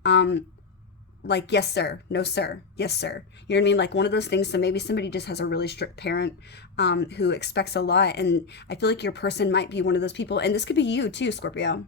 Like, yes, sir, no, sir, yes, sir. You know what I mean? Like one of those things. So maybe somebody just has a really strict parent who expects a lot. And I feel like your person might be one of those people. And this could be you too, Scorpio.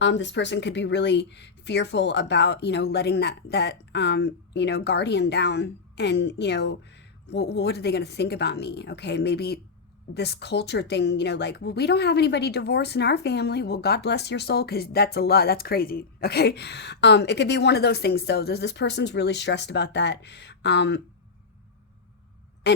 This person could be really fearful about, you know, letting that you know, guardian down, and, you know, well, what are they going to think about me? Okay, maybe this culture thing, you know, like, well, we don't have anybody divorced in our family. Well, God bless your soul, because that's a lot. That's crazy. Okay, it could be one of those things. So this person's really stressed about that, and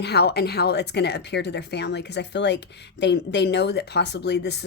how it's going to appear to their family, because I feel like they know that possibly this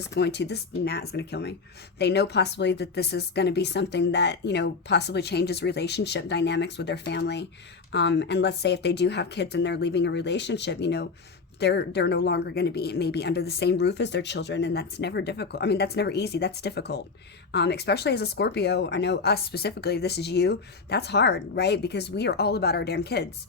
gnat is going to kill me. They know possibly that this is going to be something that, you know, possibly changes relationship dynamics with their family. And let's say if they do have kids and they're leaving a relationship, you know, they're no longer going to be maybe under the same roof as their children, and that's never difficult. I mean, that's never easy. That's difficult, especially as a Scorpio. I know us specifically. If this is you, that's hard, right? Because we are all about our damn kids.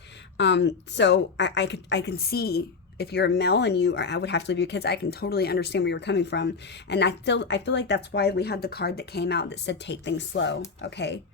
So I can see if you're a male and I would have to leave your kids. I can totally understand where you're coming from, and I feel like that's why we had the card that came out that said take things slow. Okay.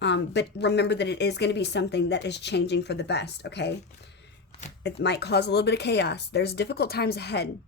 But remember that it is going to be something that is changing for the best, okay? It might cause a little bit of chaos. There's difficult times ahead.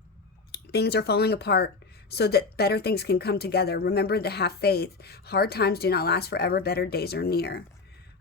Things are falling apart so that better things can come together. Remember to have faith. Hard times do not last forever. Better days are near,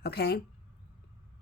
okay?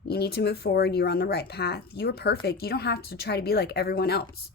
You need to move forward. You're on the right path. You are perfect. You don't have to try to be like everyone else.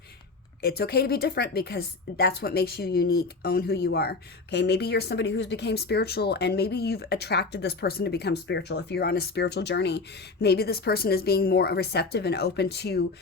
it's okay to be different, because that's what makes you unique. Own who you are. Okay, maybe you're somebody who's became spiritual, and maybe you've attracted this person to become spiritual. If you're on a spiritual journey, maybe this person is being more receptive and open to,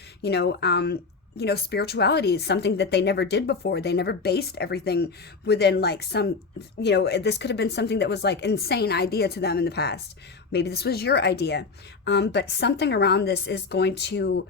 spirituality is something that they never did before. They never based everything within like some, this could have been something that was like insane idea to them in the past. Maybe this was your idea. But something around this is going to,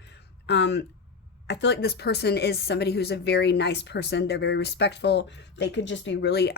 I feel like this person is somebody who's a very nice person. They're very respectful. They could just be really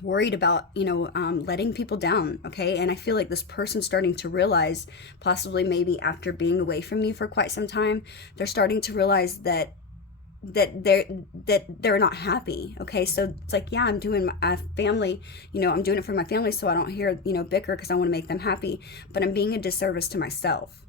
worried about, letting people down, okay? And I feel like this person's starting to realize, possibly maybe after being away from you for quite some time, they're starting to realize that they're not happy, okay? So it's like, yeah, I'm doing a family, I'm doing it for my family so I don't hear, bicker, because I want to make them happy, but I'm being a disservice to myself.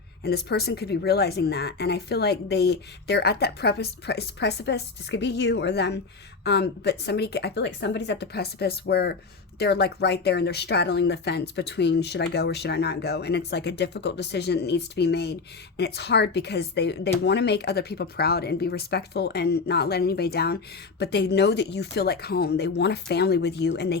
And this person could be realizing that. And I feel like they're at that precipice. This could be you or them. But I feel like somebody's at the precipice where they're like right there and they're straddling the fence between should I go or should I not go? And it's like a difficult decision that needs to be made. And it's hard because they want to make other people proud and be respectful and not let anybody down. But they know that you feel like home. They want a family with you, and they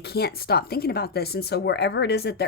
can't stop thinking about this. And so wherever it is that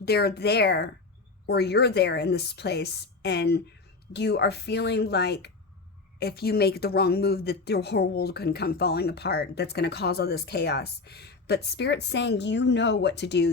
they're there, or you're there in this place, and you are feeling like if you make the wrong move that your whole world can come falling apart. That's going to cause all this chaos. But Spirit's saying you know what to do.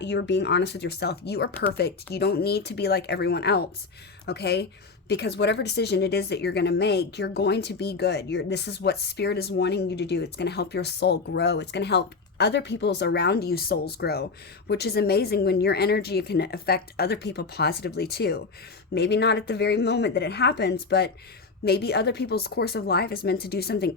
You're being honest with yourself. You are perfect. You don't need to be like everyone else, okay? Because whatever decision it is that you're going to make, you're going to be good. This is what Spirit is wanting you to do. It's going to help your soul grow. It's going to help other people's around you souls grow, which is amazing when your energy can affect other people positively too. Maybe not at the very moment that it happens, but maybe other people's course of life is meant to do something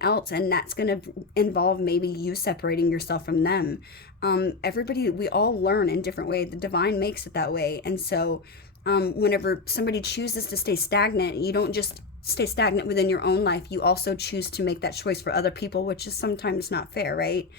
else, and that's going to involve maybe you separating yourself from them. We all learn in different ways. The divine makes it that way. And so whenever somebody chooses to stay stagnant, you don't just stay stagnant within your own life. You also choose to make that choice for other people, which is sometimes not fair, right?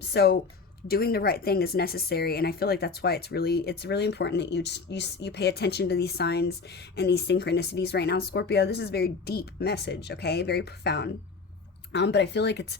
So doing the right thing is necessary, and I feel like that's why it's really important that you pay attention to these signs and these synchronicities right now, Scorpio. This is a very deep message, okay? Very profound. But I feel like it's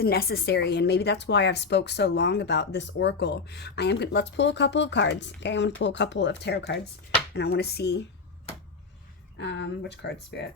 necessary, and maybe that's why I've spoke so long about this oracle. Let's pull a couple of cards, okay? I'm going to pull a couple of tarot cards, and I want to see which card, Spirit.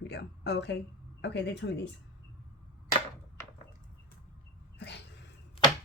Here we go. Oh, okay. Okay, they tell me these.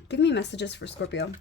Give me messages for Scorpio.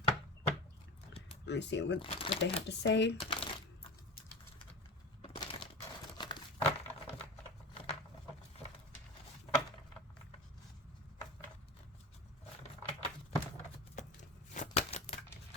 Let me see what they have to say.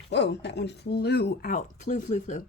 Whoa, that one flew out. Flew.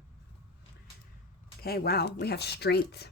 Okay, wow. We have strength.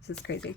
This is crazy.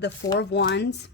The Four of Wands,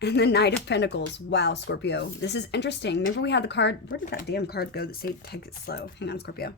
and the Knight of Pentacles. Wow, Scorpio. This is interesting. Remember we had the card, where did that damn card go that said take it slow? Hang on, Scorpio.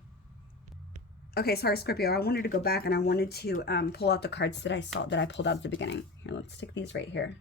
Okay, sorry, Scorpio. I wanted to go back and I wanted to pull out the cards that I pulled out at the beginning. Here, let's stick these right here.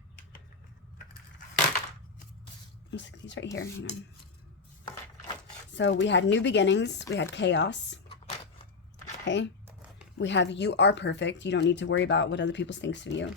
Let's stick these right here. Hang on. So we had new beginnings. We had chaos. Okay. We have you are perfect. You don't need to worry about what other people think of you.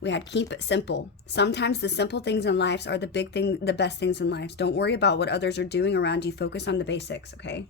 We had keep it simple. Sometimes the simple things in life are the best things in life. Don't worry about what others are doing around you. Focus on the basics, okay?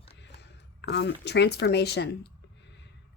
Transformation.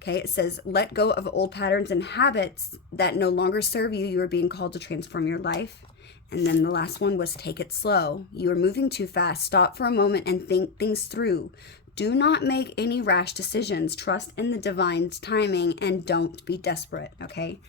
Okay, it says, let go of old patterns and habits that no longer serve you. You are being called to transform your life. And then the last one was take it slow. You are moving too fast. Stop for a moment and think things through. Do not make any rash decisions. Trust in the divine's timing and don't be desperate, okay?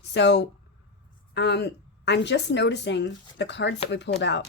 So I'm just noticing the cards that we pulled out.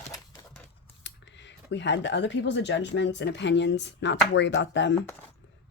We had the other people's judgments and opinions, not to worry about them,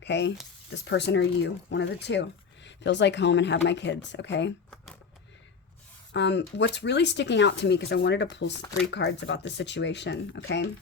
okay? This person or you, one of the two. Feels like home and have my kids, okay? What's really sticking out to me, because I wanted to pull 3 cards about the situation, okay?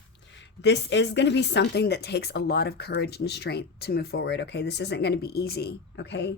This is going to be something that takes a lot of courage and strength to move forward, okay? This isn't going to be easy, okay?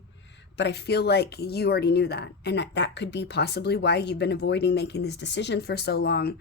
But I feel like you already knew that. And that could be possibly why you've been avoiding making this decision for so long.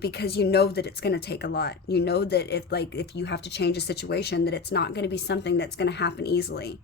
because you know that it's going to take a lot. You know that if you have to change a situation, that it's not going to be something that's going to happen easily.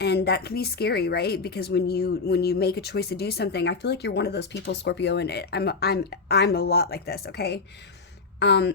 And that can be scary, right? Because when you make a choice to do something, I feel like you're one of those people, Scorpio, and I'm a lot like this, okay?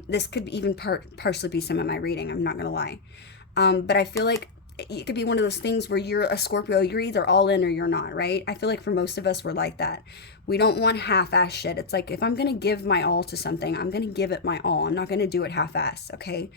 This could even partially be some of my reading, I'm not going to lie. But I feel like it could be one of those things where you're a Scorpio, you're either all in or you're not, right? I feel like for most of us, we're like that. We don't want half-ass shit. It's like, if I'm going to give my all to something, I'm going to give it my all. I'm not going to do it half-ass, okay?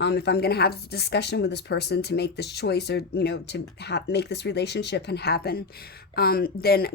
If I'm going to have a discussion with this person to make this choice, or, you know, to make this relationship and happen, then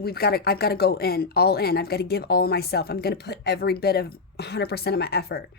I've got to go all in. I've got to give all myself. I'm going to put every bit of 100% of my effort.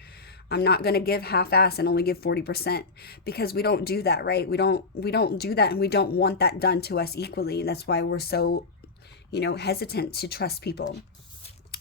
I'm not going to give half-ass and only give 40%, because we don't do that, right? We don't do that, and we don't want that done to us equally. And that's why we're so, you know, hesitant to trust people.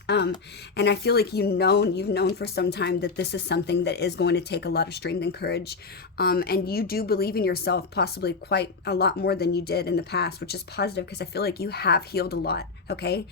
And I feel like you've known for some time that this is something that is going to take a lot of strength and courage. And you do believe in yourself, possibly quite a lot more than you did in the past, which is positive, because I feel like you have healed a lot, okay?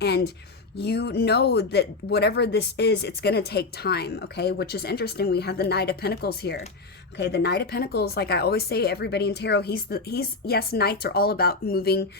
And you know that whatever this is, it's going to take time, okay? Which is interesting. We have the Knight of Pentacles here. Okay, the Knight of Pentacles, like I always say, everybody in tarot, yes, Knights are all about moving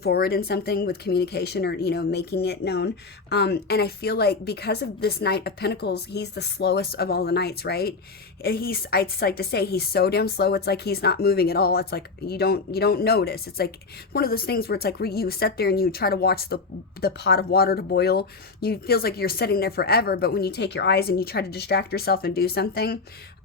forward in something with communication, or, you know, making it known. And I feel like because of this Knight of Pentacles, he's the slowest of all the Knights, right? I just like to say, he's so damn slow. It's like he's not moving at all. It's like you don't notice. It's like one of those things where it's like where you sit there and you try to watch the pot of water to boil. It feels like you're sitting there forever, but when you take your eyes and you try to distract yourself and do something,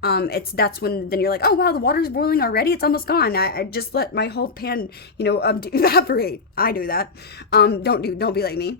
that's when then you're like, oh wow, the water's boiling already, it's almost gone. I just let my whole pan, you know, evaporate. I do that. Don't be like me.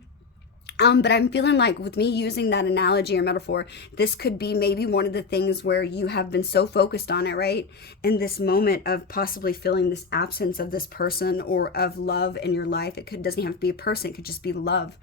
But I'm feeling like with me using that analogy or metaphor, this could be maybe one of the things where you have been so focused on it, right? In this moment of possibly feeling this absence of this person or of love in your life. Doesn't have to be a person, it could just be love.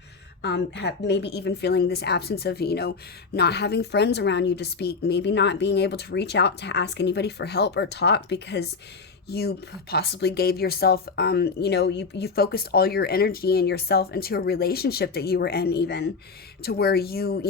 Maybe even feeling this absence of, you know, not having friends around you to speak, maybe not being able to reach out to ask anybody for help or talk because you possibly gave yourself, you know, you focused all your energy and yourself into a relationship that you were in, even to where you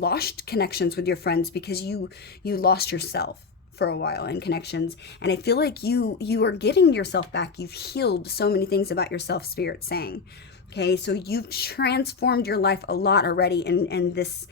lost connections with your friends because you lost yourself for a while in connections. And I feel like you are getting yourself back. You've healed so many things about yourself, Spirit saying. Okay, so you've transformed your life a lot already in this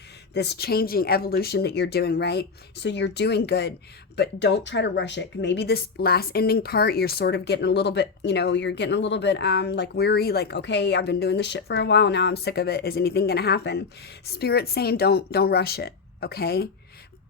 changing evolution that you're doing, right? So you're doing good, but don't try to rush it. Maybe this last ending part, you're sort of getting a little bit, you know, you're getting a little bit like weary, like, okay, I've been doing this shit for a while now, I'm sick of it. Is anything gonna happen? Spirit's saying don't rush it, okay?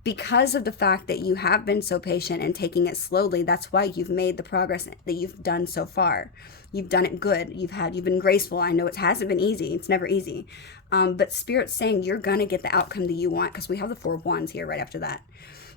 Because of the fact that you have been so patient and taking it slowly, that's why you've made the progress that you've done so far. You've done it good. You've been graceful. I know it hasn't been easy. It's never easy. But Spirit's saying you're going to get the outcome that you want, because we have the Four of Wands here right after that.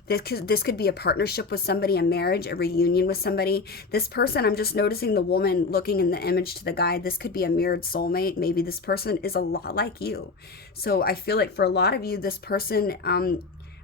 This could be a partnership with somebody, a marriage, a reunion with somebody. This person, I'm just noticing the woman looking in the image to the guy. This could be a mirrored soulmate. Maybe this person is a lot like you. So I feel like for a lot of you, this person,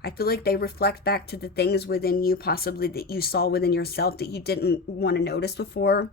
I feel like they reflect back to the things within you possibly that you saw within yourself that you didn't want to notice before.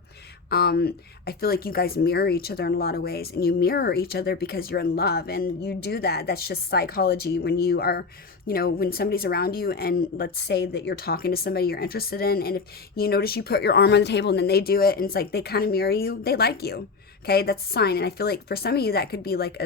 I feel like you guys mirror each other in a lot of ways, and you mirror each other because you're in love, and you do that. That's just psychology. When you are, you know, when somebody's around you, and let's say that you're talking to somebody you're interested in, and if you notice you put your arm on the table and then they do it, and it's like they kind of mirror you, they like you. Okay, that's a sign. And I feel like for some of you that could be like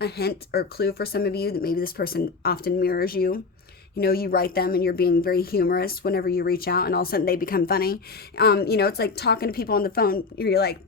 a hint or clue for some of you that maybe this person often mirrors you. You know, you write them and you're being very humorous whenever you reach out, and all of a sudden they become funny. You know, it's like talking to people on the phone. You're like,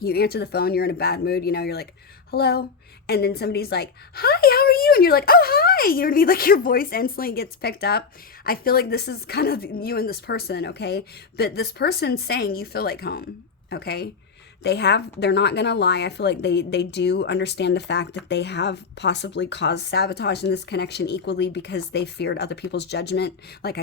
you answer the phone, you're in a bad mood, you know, you're like, hello. And then somebody's like, hi, how are you? And you're like, oh, hi. You know what I mean? Like your voice instantly gets picked up. I feel like this is kind of you and this person, okay? But this person's saying you feel like home, okay? They're not going to lie. I feel like they do understand the fact that they have possibly caused sabotage in this connection equally because they feared other people's judgment. Like I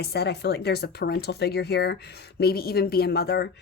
said, I feel like there's a parental figure here, maybe even be a mother.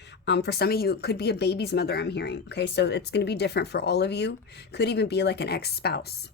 For some of you, it could be a baby's mother, I'm hearing. Okay, so it's going to be different for all of you. Could even be like an ex-spouse.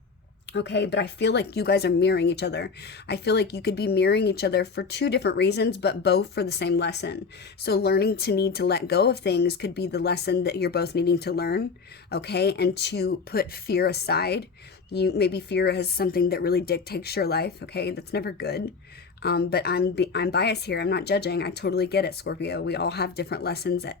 Okay, but I feel like you guys are mirroring each other. I feel like you could be mirroring each other for two different reasons, but both for the same lesson. So learning to need to let go of things could be the lesson that you're both needing to learn, okay? And to put fear aside. You maybe fear is something that really dictates your life, okay? That's never good. But I'm biased here. I'm not judging. I totally get it, Scorpio. We all have different lessons at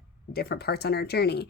different parts on our journey.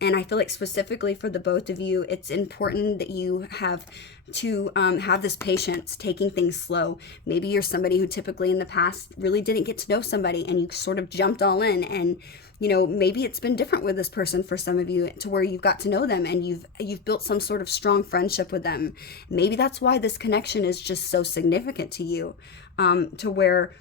And I feel like specifically for the both of you, it's important that you have to have this patience, taking things slow. Maybe you're somebody who typically in the past really didn't get to know somebody and you sort of jumped all in, and you know, maybe it's been different with this person for some of you, to where you've got to know them and you've built some sort of strong friendship with them. Maybe that's why this connection is just so significant to you, to where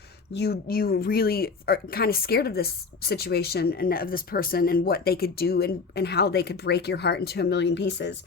you really are kind of scared of this situation and of this person and what they could do and how they could break your heart into a million pieces.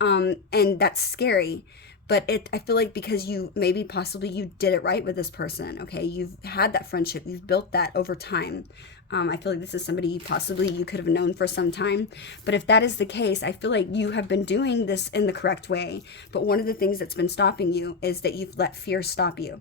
And that's scary. But I feel like because you maybe possibly you did it right with this person, okay? You've had that friendship, you've built that over time. I feel like this is somebody possibly you could have known for some time. But if that is the case, I feel like you have been doing this in the correct way. But one of the things that's been stopping you is that you've let fear stop you.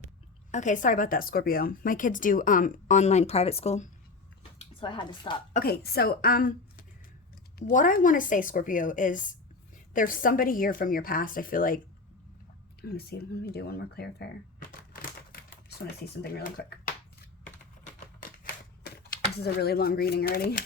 Okay, sorry about that, Scorpio. My kids do online private school, so I had to stop. Okay, so what I want to say, Scorpio, is there's somebody here from your past. I feel like, let me do one more clarifier. Just want to see something really quick. This is a really long reading already.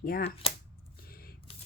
Yeah.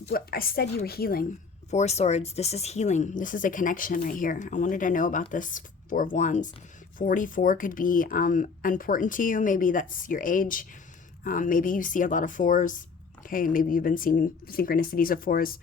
What I said, you were healing. Four Swords. This is healing. This is a connection right here. I wanted to know about this Four of Wands. 44 could be important to you. Maybe that's your age. Maybe you see a lot of fours. Okay, maybe you've been seeing synchronicities of fours.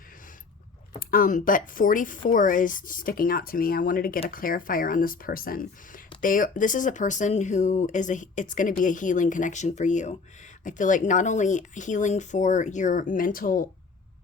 But 44 is sticking out to me. I wanted to get a clarifier on this person. This is a person who it's going to be a healing connection for you. I feel like not only healing for your mental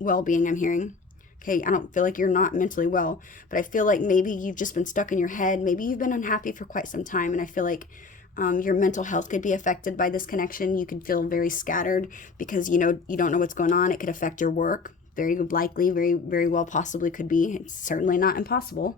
well-being, I'm hearing. Okay, I don't feel like you're not mentally well, but I feel like maybe you've just been stuck in your head. Maybe you've been unhappy for quite some time, and I feel like your mental health could be affected by this connection. You could feel very scattered because you don't know what's going on. It could affect your work. Very likely, very, very well possibly could be. It's certainly not impossible.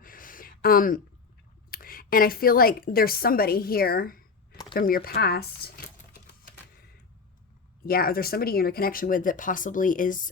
And I feel like there's somebody here from your past. Yeah, or there's somebody you're in a connection with that possibly is,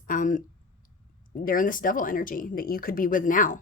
they're in this devil energy that you could be with now.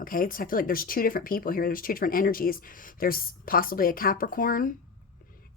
Okay, so I feel like there's two different people here. There's two different energies. There's possibly a Capricorn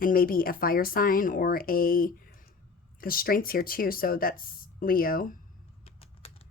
and maybe a fire sign, or because strength's here too, so that's Leo.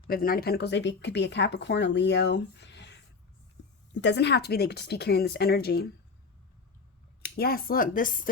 We have the Knight of Pentacles. They could be a Capricorn, a Leo. It doesn't have to be. They could just be carrying this energy. Yes, look, this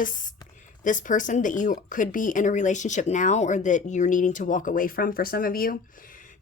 person that you could be in a relationship now, or that you're needing to walk away from for some of you,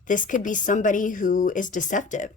this could be somebody who is deceptive.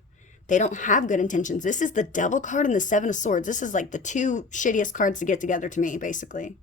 They don't have good intentions. This is the Devil card and the Seven of Swords. This is like the two shittiest cards to get together to me, basically.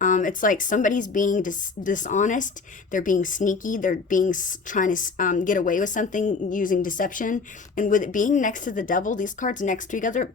It's like somebody's being dishonest. They're being sneaky. They're trying to get away with something using deception. And with it being next to the Devil, these cards next together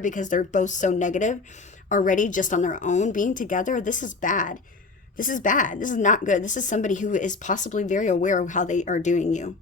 because they're both so negative already just on their own, being together, this is bad. This is bad. This is not good. This is somebody who is possibly very aware of how they are doing you.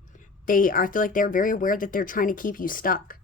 I feel like they're very aware that they're trying to keep you stuck.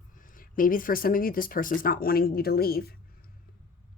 Maybe for some of you, this person's not wanting you to leave.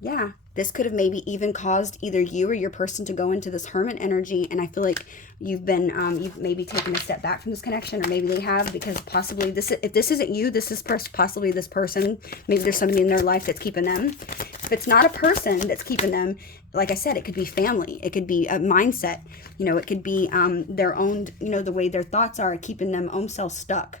Yeah, this could have maybe even caused either you or your person to go into this hermit energy. And I feel like you've maybe taken a step back from this connection, or maybe they have, because possibly if this isn't you, this is possibly this person. Maybe there's somebody in their life that's keeping them. If it's not a person that's keeping them, like I said, it could be family. It could be a mindset. It could be their own, the way their thoughts are keeping them own self stuck.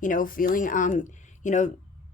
Feeling,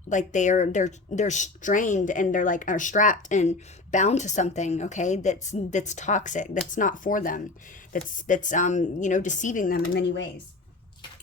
like they're strained, and they're like are strapped and bound to something, okay, that's toxic, that's not for them, that's deceiving them in many ways.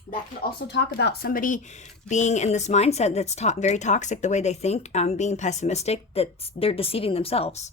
That could also talk about somebody being in this mindset that's very toxic, the way they think, being pessimistic, that they're deceiving themselves.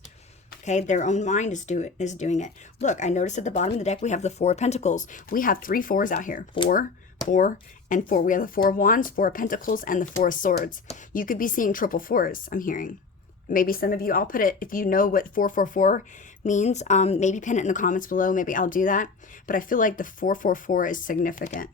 Okay, their own mind is doing it. Look, I noticed at the bottom of the deck we have the Four of Pentacles. We have 3 4s out here. 4, 4, and 4. We have the Four of Wands, Four of Pentacles, and the Four of Swords. You could be seeing triple fours, I'm hearing. Maybe some of you, I'll put it, if you know what 444 means. Maybe pin it in the comments below. Maybe I'll do that. But I feel like the 444 is significant.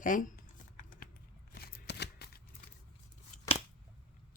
Okay.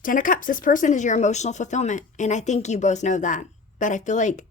10 of Cups, this person is your emotional fulfillment. And I think you both know that. But I feel like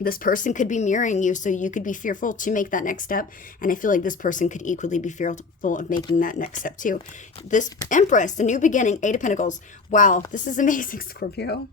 this person could be mirroring you, so you could be fearful to make that next step. And I feel like this person could equally be fearful of making that next step too. This Empress, the new beginning, 8 of Pentacles. Wow, this is amazing, Scorpio.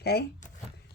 Okay.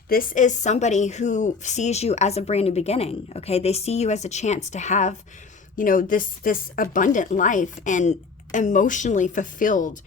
This is somebody who sees you as a brand new beginning. Okay. They see you as a chance to have, you know, this abundant life and emotionally fulfilled,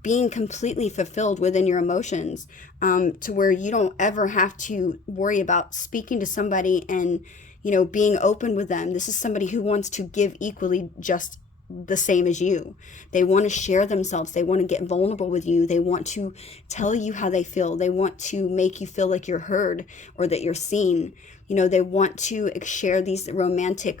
being completely fulfilled within your emotions, to where you don't ever have to worry about speaking to somebody and, you know, being open with them. This is somebody who wants to give equally just the same as you. They want to share themselves. They want to get vulnerable with you. They want to tell you how they feel. They want to make you feel like you're heard or that you're seen. You know, they want to share these romantic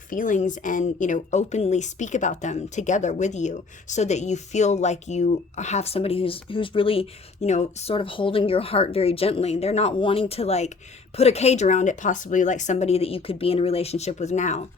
feelings and, you know, openly speak about them together with you, so that you feel like you have somebody who's really, you know, sort of holding your heart very gently. They're not wanting to like put a cage around it, possibly like somebody that you could be in a relationship with now.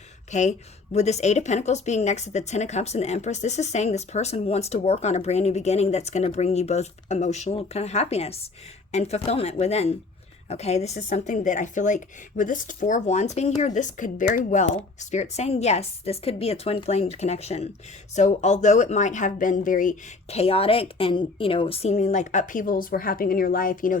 Okay, with this 8 of Pentacles being next to the 10 of Cups and the Empress, this is saying this person wants to work on a brand new beginning that's going to bring you both emotional kind of happiness and fulfillment within. Okay, this is something that I feel like with this 4 of Wands being here, this could very well, Spirit saying yes, this could be a twin flame connection. So although it might have been very chaotic and, you know, seeming like upheavals were happening in your life, you know,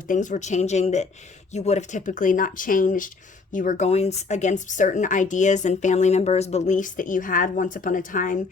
things were changing that you would have typically not changed. You were going against certain ideas and family members' beliefs that you had once upon a time,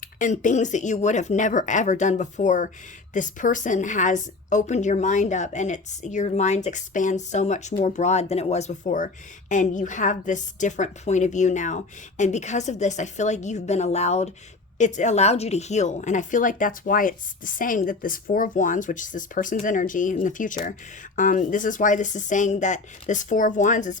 and things that you would have never ever done before. This person has opened your mind up, and your mind expands so much more broad than it was before, and you have this different point of view now. And because of this, I feel like you've been allowed, it's allowed you to heal. And I feel like that's why it's saying that this 4 of Wands, which is this person's energy in the future, this is why this is saying that this 4 of Wands is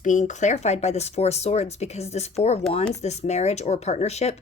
being clarified by this 4 of Swords, because this 4 of Wands, this marriage or partnership,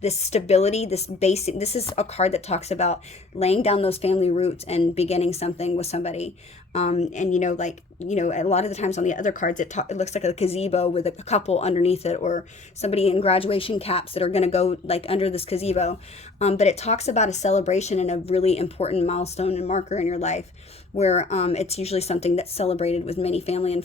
this stability, this basic, this is a card that talks about laying down those family roots and beginning something with somebody. And, you know, like, you know, a lot of the times on the other cards, it looks like a gazebo with a couple underneath it, or somebody in graduation caps that are going to go like under this gazebo. But it talks about a celebration and a really important milestone and marker in your life, where it's usually something that's celebrated with many family and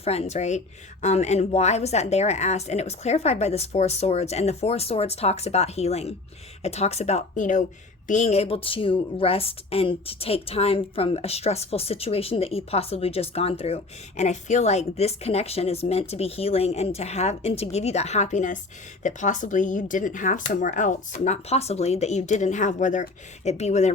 friends, right? And why was that there, I asked, and it was clarified by this 4 of Swords. And the 4 of Swords talks about healing. It talks about, you know, being able to rest and to take time from a stressful situation that you possibly just gone through. And I feel like this connection is meant to be healing and to have, and to give you that happiness that possibly you didn't have somewhere else. Not possibly, that you didn't have, whether it be within a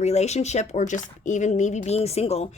relationship or just even maybe being single.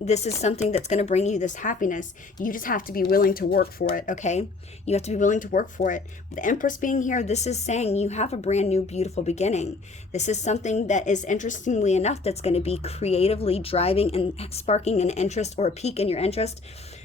This is something that's going to bring you this happiness. You just have to be willing to work for it, okay? You have to be willing to work for it. The Empress being here, this is saying you have a brand new, beautiful beginning. This is something that is, interestingly enough, that's going to be creatively driving and sparking an interest or a peak in your interest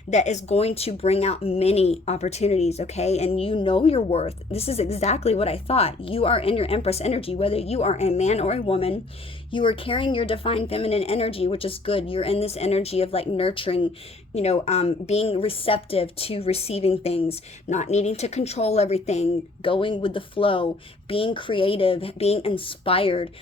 that is going to bring out many opportunities, okay? And you know your worth. This is exactly what I thought. You are in your Empress energy, whether you are a man or a woman. You are carrying your divine feminine energy, which is good. You're in this energy of like nurturing, you know, being receptive to receiving things, not needing to control everything, going with the flow, being creative, being inspired,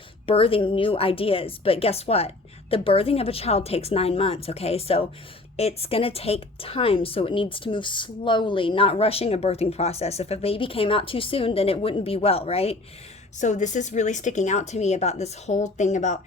birthing new ideas. But guess what? The birthing of a child takes 9 months, okay? So it's going to take time, so it needs to move slowly, not rushing a birthing process. If a baby came out too soon, then it wouldn't be well, right? So this is really sticking out to me about this whole thing about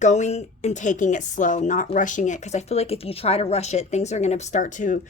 going and taking it slow, not rushing it, because I feel like if you try to rush it, things are going to start to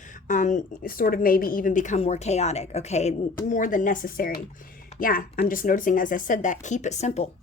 sort of maybe even become more chaotic, okay? More than necessary. Yeah, I'm just noticing as I said that, keep it simple.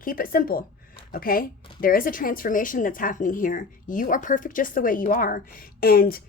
Keep it simple. Okay, there is a transformation that's happening here. You are perfect just the way you are. And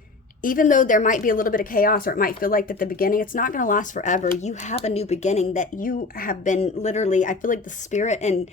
even though there might be a little bit of chaos, or it might feel like at the beginning, it's not going to last forever. You have a new beginning that you have been literally, I feel like the spirit and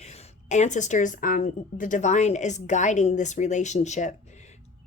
ancestors, the divine is guiding this relationship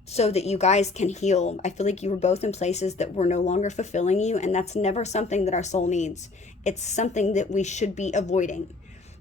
so that you guys can heal. I feel like you were both in places that were no longer fulfilling you. And that's never something that our soul needs. It's something that we should be avoiding.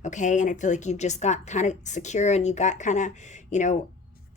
Okay, and I feel like you've just got kind of secure, and you got kind of, you know,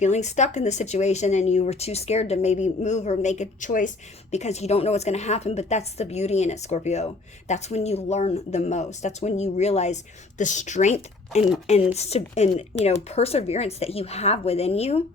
feeling stuck in the situation and you were too scared to maybe move or make a choice because you don't know what's going to happen. But that's the beauty in it, Scorpio. That's when you learn the most. That's when you realize the strength and you know, perseverance that you have within you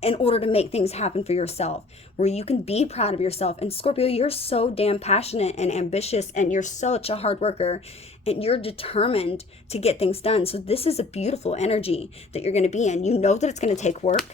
in order to make things happen for yourself, where you can be proud of yourself. And Scorpio, you're so damn passionate and ambitious, and you're such a hard worker, and you're determined to get things done. So this is a beautiful energy that you're going to be in. You know that it's going to take work,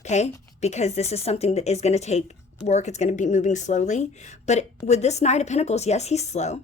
okay? Because this is something that is going to take work. It's going to be moving slowly. But with this Knight of Pentacles, yes, he's slow,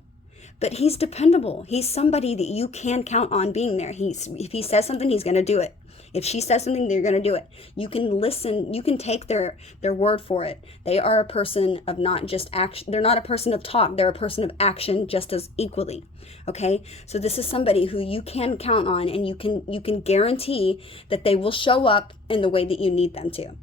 but he's dependable. He's somebody that you can count on being there. If he says something, he's going to do it. If she says something, they're going to do it. You can listen. You can take their word for it. They are a person of not just action. They're not a person of talk. They're a person of action just as equally. Okay? So this is somebody who you can count on, and you can guarantee that they will show up in the way that you need them to.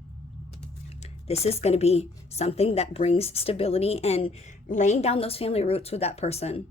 This is going to be something that brings stability and laying down those family roots with that person.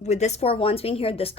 With this Four of Wands being here, this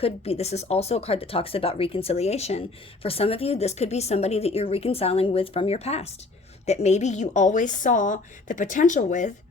is also a card that talks about reconciliation. For some of you, this could be somebody that you're reconciling with from your past, that maybe you always saw the potential with,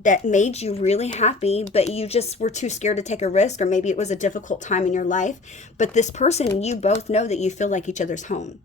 that made you really happy, but you just were too scared to take a risk, or maybe it was a difficult time in your life. But this person, you both know that you feel like each other's home.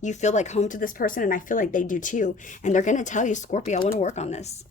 You feel like home to this person, and I feel like they do too. And they're going to tell you, Scorpio, I want to work on this.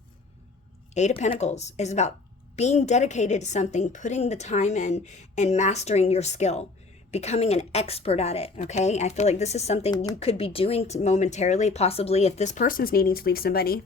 Eight of Pentacles is about being dedicated to something, putting the time in, and mastering your skill, becoming an expert at it, okay? I feel like this is something you could be doing momentarily, possibly if this person's needing to leave somebody,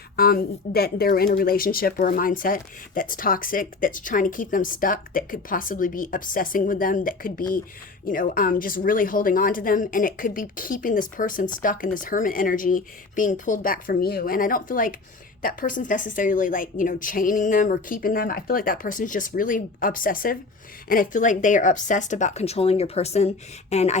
that they're in a relationship or a mindset that's toxic, that's trying to keep them stuck, that could possibly be obsessing with them, that could be, you know, just really holding on to them, and it could be keeping this person stuck in this hermit energy, being pulled back from you. And I don't feel like that person's necessarily like, you know, chaining them or keeping them. I feel like that person's just really obsessive. And I feel like they are obsessed about controlling your person. And I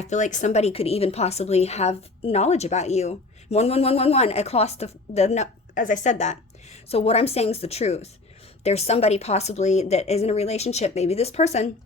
feel like somebody could even possibly have knowledge about you. 11111 across the as I said that. So what I'm saying is the truth. There's somebody possibly that is in a relationship. Maybe this person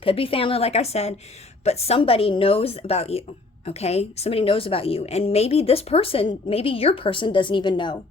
could be family, like I said, but somebody knows about you. Okay. Somebody knows about you. And maybe this person, maybe your person doesn't even know.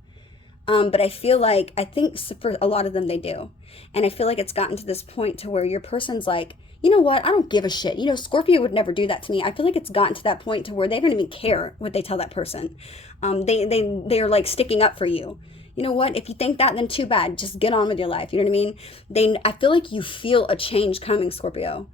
But I think for a lot of them, they do. And I feel like it's gotten to this point to where your person's like, you know what? I don't give a shit. You know, Scorpio would never do that to me. I feel like it's gotten to that point to where they don't even care what they tell that person. They're like sticking up for you. You know what? If you think that, then too bad. Just get on with your life. You know what I mean? I feel like you feel a change coming, Scorpio.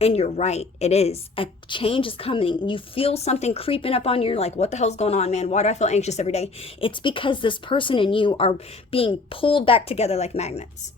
And you're right. It is. A change is coming. You feel something creeping up on you. You're like, what the hell's going on, man? Why do I feel anxious every day? It's because this person and you are being pulled back together like magnets.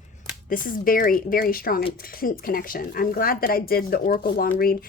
This is very, very strong and connection. I'm glad that I did the Oracle long read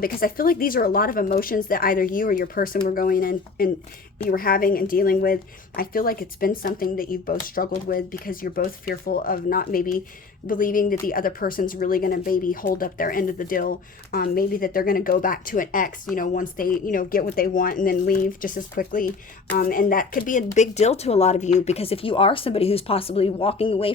because I feel like these are a lot of emotions that either you or your person were going in and you were having and dealing with. I feel like it's been something that you've both struggled with because you're both fearful of not maybe believing that the other person's really going to maybe hold up their end of the deal. Maybe that they're going to go back to an ex, you know, once they, you know, get what they want and then leave just as quickly. And that could be a big deal to a lot of you because if you are somebody who's possibly walking away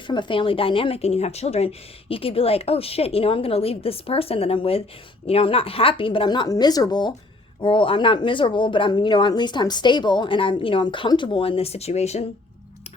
from a family dynamic and you have children, you could be like, oh shit, you know, I'm going to leave this person that I'm with. You know, I'm not happy, but I'm not miserable. Or I'm not miserable, but I'm, you know, at least I'm stable and I'm, you know, I'm comfortable in this situation.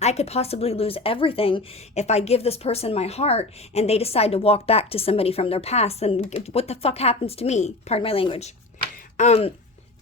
I could possibly lose everything if I give this person my heart and they decide to walk back to somebody from their past. Then what the fuck happens to me? Pardon my language.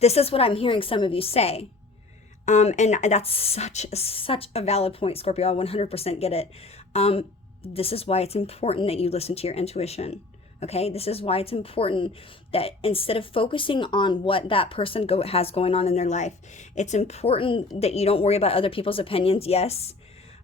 This is what I'm hearing some of you say. And that's such a valid point, Scorpio. I 100% get it. This is why it's important that you listen to your intuition. Okay, this is why it's important that instead of focusing on what that person has going on in their life, it's important that you don't worry about other people's opinions, yes.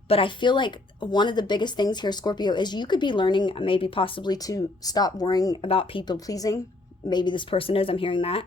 But I feel like one of the biggest things here, Scorpio, is you could be learning maybe possibly to stop worrying about people pleasing. Maybe this person is, I'm hearing that.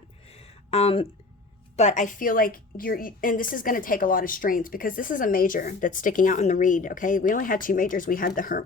But I feel like and this is going to take a lot of strength because this is a major that's sticking out in the read, okay? We only had 2 majors. We had 4.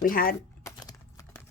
We had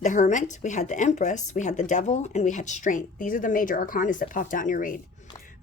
the Hermit, we had the Empress, we had the Devil, and we had Strength. These are the major arcanas that popped out in your read.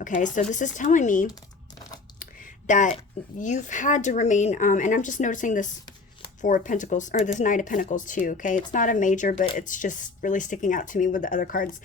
Okay, so this is telling me that you've had to remain, and I'm just noticing this Four of Pentacles, or this Knight of Pentacles too, okay? It's not a major, but it's just really sticking out to me with the other cards.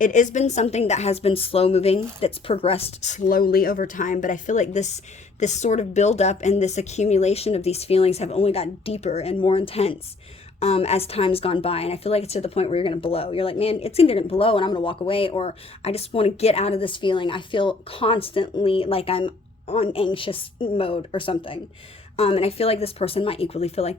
It has been something that has been slow moving, that's progressed slowly over time, but I feel like this sort of build up and this accumulation of these feelings have only gotten deeper and more intense as time's gone by. And I feel like it's to the point where you're going to blow. You're like, man, it's either going to blow and I'm going to walk away, or I just want to get out of this feeling. I feel constantly like I'm on anxious mode or something. And I feel like this person might equally feel like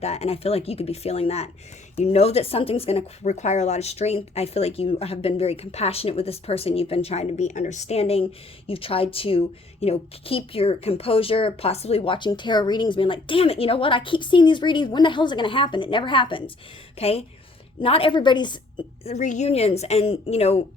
that. And I feel like you could be feeling that. You know that something's going to require a lot of strength. I feel like you have been very compassionate with this person. You've been trying to be understanding. You've tried to, you know, keep your composure, possibly watching tarot readings, being like, damn it, you know what? I keep seeing these readings. When the hell is it going to happen? It never happens. Okay. Not everybody's reunions and, you know,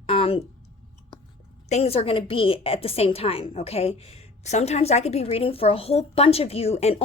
things are going to be at the same time. Okay. Sometimes I could be reading for a whole bunch of you and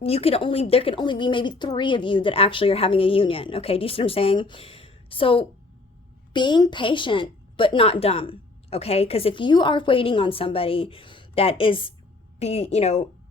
there could only be maybe 3 of you that actually are having a union. Okay, do you see what I'm saying? So being patient, but not dumb. Okay, because if you are waiting on somebody that is,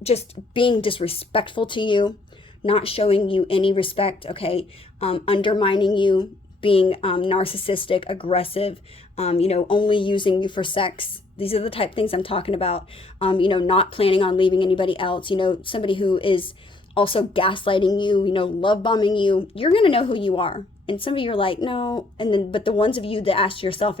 just being disrespectful to you, not showing you any respect, okay, undermining you, being narcissistic, aggressive, only using you for sex. These are the type of things I'm talking about. Not planning on leaving anybody else. Somebody who is also gaslighting you, love bombing you. You're going to know who you are. And some of you are like, no. But the ones of you that asked yourself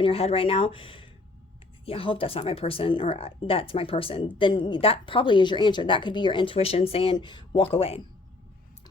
in your head right now, yeah, I hope that's not my person, or that's my person. Then that probably is your answer. That could be your intuition saying, walk away.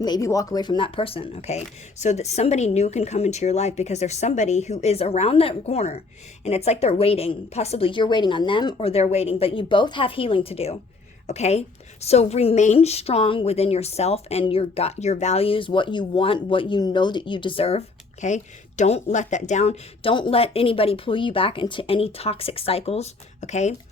Maybe walk away from that person, okay? So that somebody new can come into your life, because there's somebody who is around that corner and it's like they're waiting. Possibly you're waiting on them or they're waiting, but you both have healing to do, okay? So remain strong within yourself and your values, what you want, what you know that you deserve, okay? Don't let that down. Don't let anybody pull you back into any toxic cycles, okay?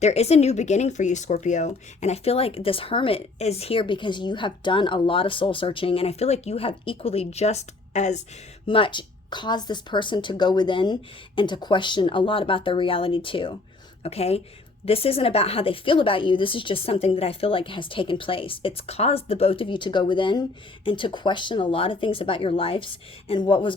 There is a new beginning for you, Scorpio. And I feel like this Hermit is here because you have done a lot of soul searching. And I feel like you have equally just as much caused this person to go within and to question a lot about their reality too. Okay? This isn't about how they feel about you. This is just something that I feel like has taken place. It's caused the both of you to go within and to question a lot of things about your lives and what was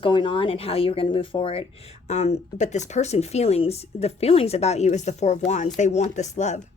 going on and how you're going to move forward. But this person the feelings about you is the Four of Wands. They want this love.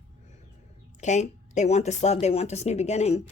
Okay? They want this love. They want this new beginning.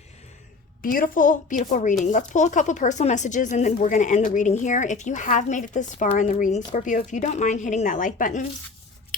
Beautiful, beautiful reading. Let's pull a couple personal messages and then we're going to end the reading here. If you have made it this far in the reading, Scorpio, if you don't mind hitting that like button,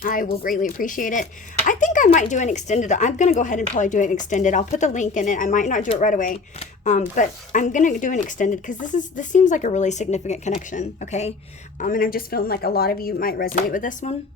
I will greatly appreciate it. I think I might do an extended. I'm going to go ahead and probably do an extended. I'll put the link in it. I might not do it right away. But I'm going to do an extended because this seems like a really significant connection, okay? And I'm just feeling like a lot of you might resonate with this one.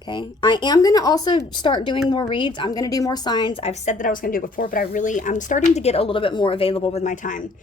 Okay. I am going to also start doing more reads. I'm going to do more signs. I've said that I was going to do it before, but I'm starting to get a little bit more available with my time.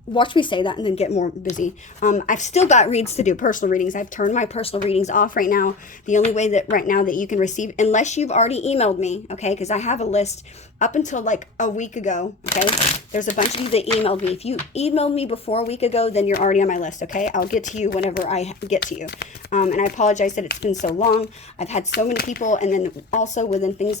Watch me say that and then get more busy. I've still got reads to do, personal readings. I've turned my personal readings off right now. The only way that right now that you can receive, unless you've already emailed me, okay, because I have a list up until like a week ago, okay? There's a bunch of you that emailed me. If you emailed me before a week ago, then you're already on my list, okay? I'll get to you whenever I get to you. And I apologize that it's been so long. I've had so many people, and then also within things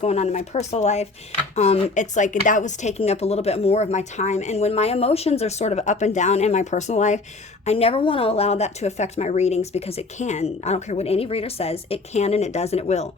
going on in my personal life, it's like that was taking up a little bit more of my time. And when my emotions are sort of up and down in my personal life, I never want to allow that to affect my readings, because it can. I don't care what any reader says. It can, and it does, and it will.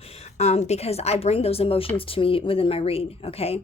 Because I bring those emotions to me within my read, okay?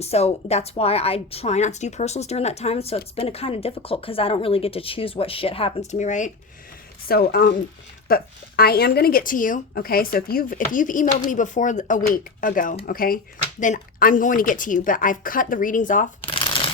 So that's why I try not to do personals during that time. So it's been kind of difficult because I don't really get to choose what shit happens to me, right? So, but I am going to get to you, okay? So if you've emailed me before a week ago, okay, then I'm going to get to you. But I've cut the readings off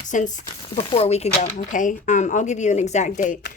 since before a week ago, okay? I'll give you an exact date.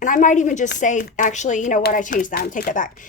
And I might even just say, actually, you know what? I changed that. Take that back.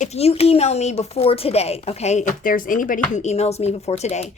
If you email me before today, okay? If there's anybody who emails me before today,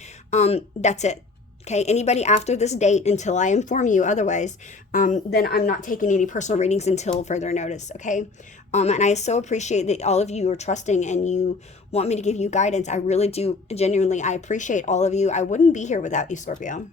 that's it. Okay? Anybody after this date, until I inform you otherwise, then I'm not taking any personal readings until further notice, okay? And I so appreciate that all of you are trusting and you want me to give you guidance. I really do. Genuinely, I appreciate all of you. I wouldn't be here without you, Scorpio.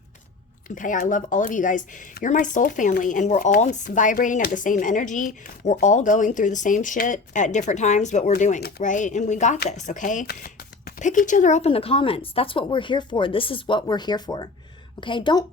Okay, I love all of you guys. You're my soul family, and we're all vibrating at the same energy. We're all going through the same shit at different times, but we're doing it, right? And we got this, okay? Pick each other up in the comments. That's what we're here for. This is what we're here for. Okay? Don't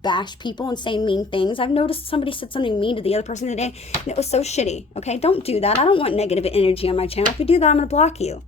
bash people and say mean things. I've noticed somebody said something mean to the other person today, and it was so shitty. Okay? Don't do that. I don't want negative energy on my channel. If you do that, I'm going to block you.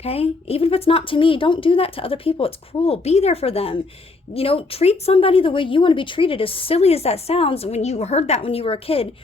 Okay? Even if it's not to me, don't do that to other people. It's cruel. Be there for them. You know, treat somebody the way you want to be treated. As silly as that sounds, when you heard that when you were a kid,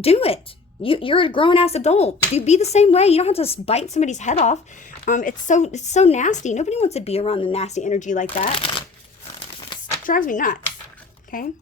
do it. You're a grown-ass adult. You be the same way. You don't have to bite somebody's head off. It's so nasty. Nobody wants to be around the nasty energy like that. It drives me nuts. Okay?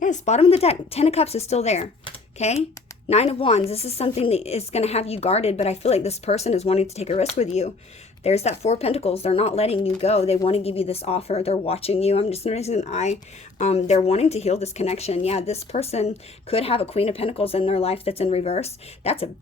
Yes, bottom of the deck. 10 of Cups is still there. Okay? 9 of Wands. This is something that is going to have you guarded, but I feel like this person is wanting to take a risk with you. There's that 4 of Pentacles. They're not letting you go. They want to give you this offer. They're watching you. I'm just noticing an eye. They're wanting to heal this connection. Yeah, this person could have a Queen of Pentacles in their life that's in reverse. That's a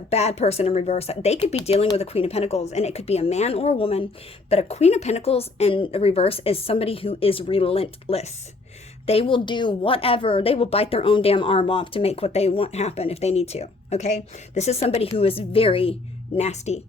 bad person in reverse. They could be dealing with a Queen of Pentacles, and it could be a man or a woman. But a Queen of Pentacles in reverse is somebody who is relentless. They will do whatever. They will bite their own damn arm off to make what they want happen if they need to. Okay? This is somebody who is very nasty.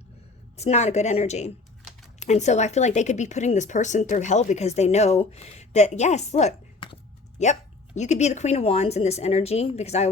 It's not a good energy. And so I feel like they could be putting this person through hell because they know that, yes, look, yep, you could be the Queen of Wands in this energy, because I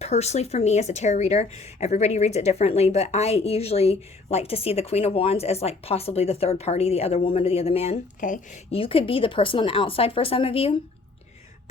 personally, for me as a tarot reader, everybody reads it differently, but I usually like to see the Queen of Wands as like possibly the third party, the other woman or the other man. Okay. You could be the person on the outside for some of you.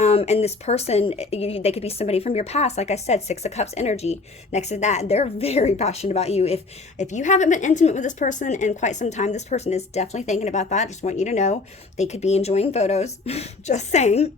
And this person, they could be somebody from your past. Like I said, 6 of Cups energy. Next to that, they're very passionate about you. If you haven't been intimate with this person in quite some time, this person is definitely thinking about that. Just want you to know they could be enjoying photos. Just saying.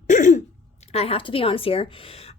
I have to be honest here.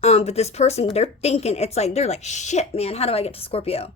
But this person, they're thinking, they're like, shit, man, how do I get to Scorpio?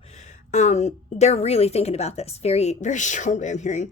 They're really thinking about this. Very, very strongly, I'm hearing.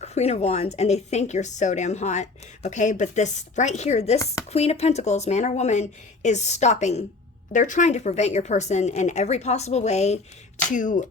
Queen of Wands, and they think you're so damn hot. Okay, but this right here, this Queen of Pentacles, man or woman, is stopping. They're trying to prevent your person in every possible way to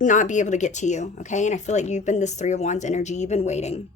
not be able to get to you. Okay, and I feel like you've been this 3 of Wands energy. You've been waiting.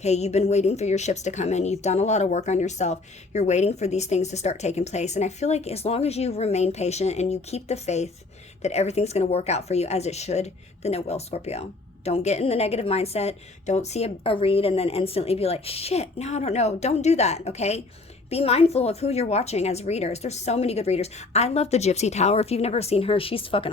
Okay, you've been waiting for your ships to come in. You've done a lot of work on yourself. You're waiting for these things to start taking place. And I feel like as long as you remain patient and you keep the faith that everything's going to work out for you as it should, then it will, Scorpio. Don't get in the negative mindset. Don't see a read and then instantly be like, shit, no, I don't know. Don't do that, okay? Be mindful of who you're watching as readers. There's so many good readers. I love the Gypsy Tower. If you've never seen her, she's fucking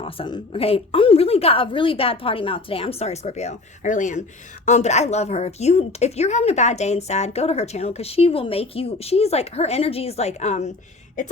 awesome, okay? I'm really got a really bad potty mouth today. I'm sorry, Scorpio. I really am. But I love her. If you're having a bad day and sad, go to her channel, because she will make you, she's like, her energy is like, what's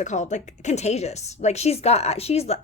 it called? Like contagious. Like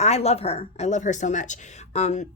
I love her. I love her so much. And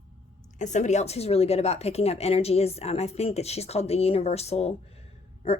somebody else who's really good about picking up energy is, I think that she's called the Universal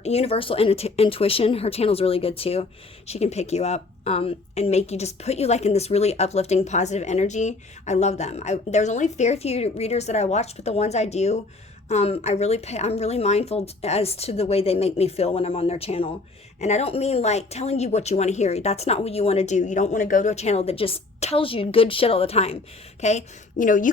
Intuition. Her channel's really good too. She can pick you up, and make you, just put you like in this really uplifting, positive energy. I love them. There's only very few readers that I watch, but the ones I do, I'm really mindful as to the way they make me feel when I'm on their channel. And I don't mean like telling you what you want to hear. That's not what you want to do. You don't want to go to a channel that just tells you good shit all the time. Okay? You know, you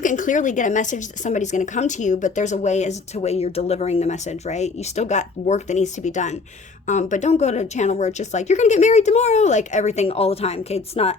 can clearly get a message that somebody's going to come to you, but there's a way as to way you're delivering the message, right? You still got work that needs to be done. But don't go to a channel where it's just like, you're going to get married tomorrow, like everything all the time. Okay? It's not,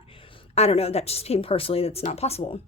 I don't know. That's just me personally. That's not possible.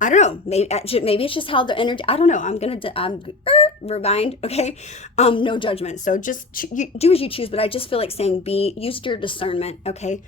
I don't know. Maybe it's just how the energy. I don't know. I'm rewind. Okay. No judgment. So just you do as you choose. But I just feel like saying use your discernment. Okay.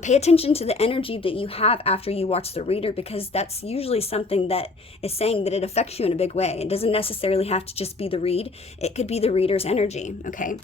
Pay attention to the energy that you have after you watch the reader, because that's usually something that is saying that it affects you in a big way. It doesn't necessarily have to just be the read. It could be the reader's energy. Okay.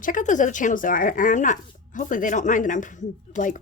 Check out those other channels though. I'm not. Hopefully they don't mind that I'm like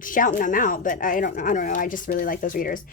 shouting them out, but I don't know. I just really like those readers.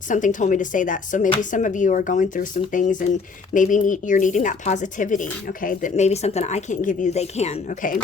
Something told me to say that. So maybe some of you are going through some things, and maybe you're needing that positivity. Okay, that maybe something I can't give you, they can. Okay,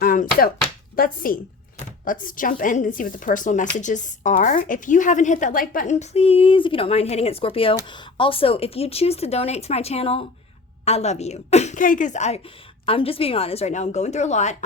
so let's see. Let's jump in and see what the personal messages are. If you haven't hit that like button, please, if you don't mind hitting it, Scorpio. Also, if you choose to donate to my channel, I love you. Okay, because I'm just being honest right now. I'm going through a lot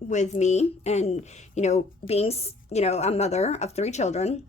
with me and, being, a mother of 3 children.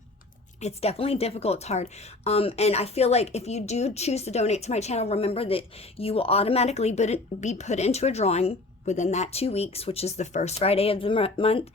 It's definitely difficult. It's hard. And I feel like if you do choose to donate to my channel, remember that you will automatically be put into a drawing within that 2 weeks, which is the first Friday of the month.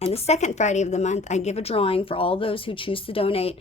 And the second Friday of the month, I give a drawing for all those who choose to donate.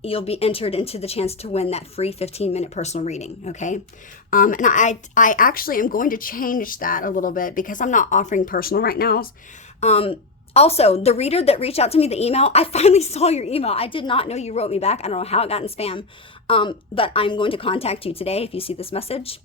You'll be entered into the chance to win that free 15-minute personal reading, okay? And I actually am going to change that a little bit because I'm not offering personal right now. Also, the reader that reached out to me, the email, I finally saw your email. I did not know you wrote me back. I don't know how it got in spam, but I'm going to contact you today if you see this message.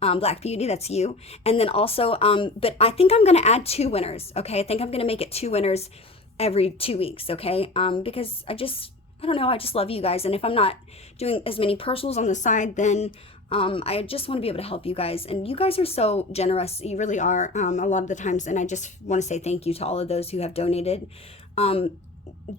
Black Beauty, that's you. And then also, but I think I'm going to add 2 winners, okay? I think I'm going to make it 2 winners every 2 weeks, okay? Because I don't know, I just love you guys. And if I'm not doing as many personals on the side, then I just want to be able to help you guys. And you guys are so generous. You really are, a lot of the times. And I just want to say thank you to all of those who have donated. I'm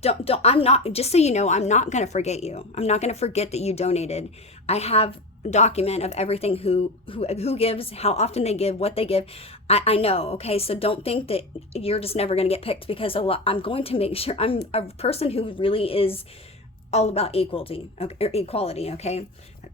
not, just so you know, I'm not going to forget you. I'm not going to forget that you donated. I have a document of everything who gives, how often they give, what they give. I know, okay? So don't think that you're just never going to get picked, because I'm going to make sure I'm a person who really is all about equality, okay?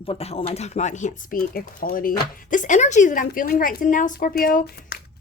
What the hell am I talking about? I can't speak. Equality. This energy that I'm feeling right now, Scorpio,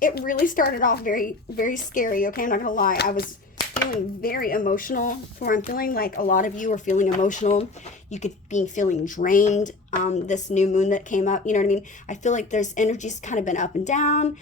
it really started off very, very scary, okay? I'm not gonna lie. I was feeling very emotional. For I'm feeling like a lot of you are feeling emotional. You could be feeling drained. This new moon that came up, you know what I mean? I feel like there's energy's kind of been up and down.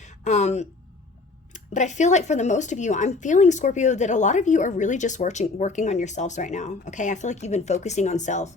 But I feel like for the most of you, I'm feeling, Scorpio, that a lot of you are really just working on yourselves right now, okay? I feel like you've been focusing on self,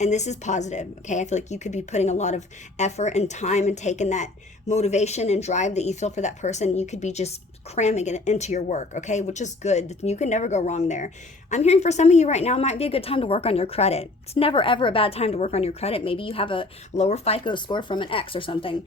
and this is positive, okay? I feel like you could be putting a lot of effort and time and taking that motivation and drive that you feel for that person. You could be just cramming it into your work, okay? Which is good. You can never go wrong there. I'm hearing for some of you right now might be a good time to work on your credit. It's never, ever a bad time to work on your credit. Maybe you have a lower FICO score from an ex or something.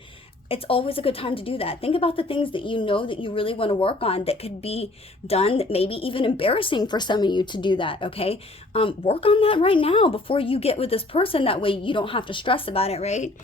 It's always a good time to do that. Think about the things that you know that you really want to work on that could be done, that maybe even embarrassing for some of you to do that, okay? Work on that right now before you get with this person. That way you don't have to stress about it, right?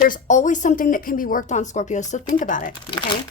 There's always something that can be worked on, Scorpio, so think about it, okay?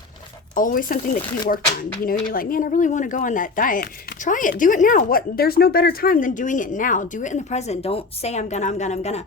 Always something that can be worked on. You know, you're like, man, I really want to go on that diet. Try it. Do it now. There's no better time than doing it now. Do it in the present. Don't say I'm gonna.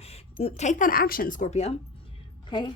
Take that action, Scorpio, okay?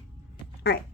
All right.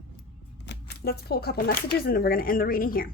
Let's pull a couple messages and then we're going to end the reading here.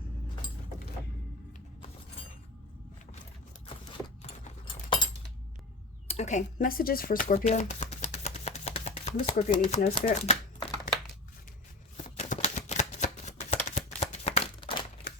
Okay, messages for Scorpio. What does Scorpio need to know, Spirit?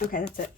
Okay, that's it.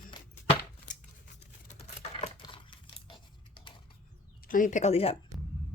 Let me pick all these up.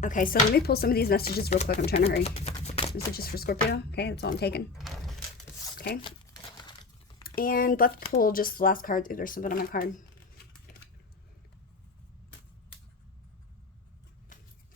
Okay, so let me pull some of these messages real quick. I'm trying to hurry. Messages for Scorpio. Okay, that's all I'm taking. Okay. And let's pull just the last card. There's something on my card.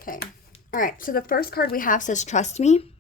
Okay. All right. So the first card we have says, trust me.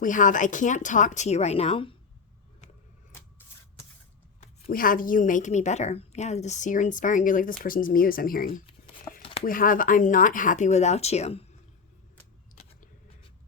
We have, I can't talk to you right now. We have, you make me better. Yeah, this, you're inspiring. You're like this person's muse, I'm hearing. We have, I'm not happy without you.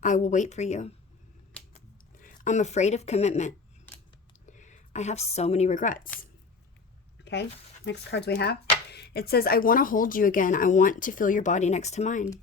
I will wait for you. I'm afraid of commitment. I have so many regrets. Okay, next cards we have. It says, I want to hold you again. I want to feel your body next to mine.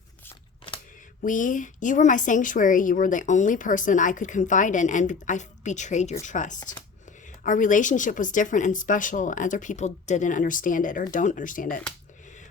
You were my sanctuary. You were the only person I could confide in, and I betrayed your trust. Our relationship was different and special. Other people didn't understand it or don't understand it.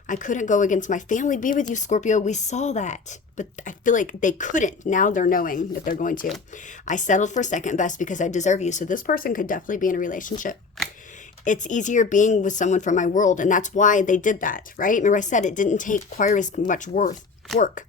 I couldn't go against my family, be with you, Scorpio. We saw that, but I feel like they couldn't. Now they're knowing that they're going to. I settled for second best because I deserve you. So this person could definitely be in a relationship. It's easier being with someone from my world, and that's why they did that, right? Remember I said it didn't require as much work.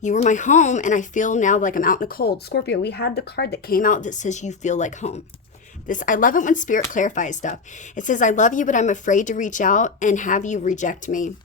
You were my home, and I feel now like I'm out in the cold. Scorpio, we had the card that came out that says you feel like home. This, I love it when Spirit clarifies stuff. It says, I love you, but I'm afraid to reach out and have you reject me.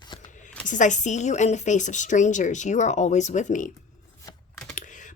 It says, I see you in the face of strangers. You are always with me.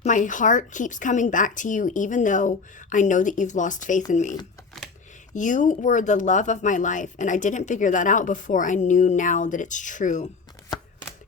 My heart keeps coming back to you, even though I know that you've lost faith in me. You were the love of my life, and I didn't figure that out before. I knew now that it's true.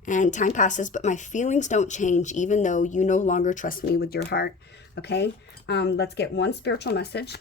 And time passes, but my feelings don't change, even though you no longer trust me with your heart. Okay, let's get one spiritual message.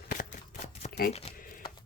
Okay,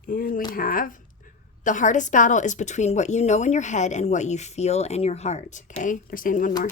and we have, the hardest battle is between what you know in your head and what you feel in your heart. Okay, they're saying one more.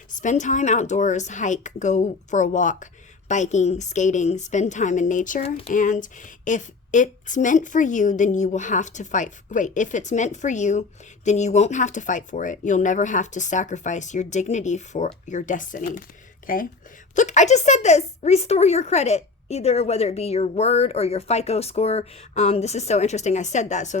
Spend time outdoors, hike, go for a walk, biking, skating, spend time in nature. And if it's meant for you, then you will have to fight. Wait, if it's meant for you, then you won't have to fight for it. You'll never have to sacrifice your dignity for your destiny. Okay? Look, I just said this. Restore your credit. Either whether it be your word or your FICO score. This is so interesting. I said that. So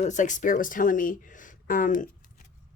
it's like Spirit was telling me.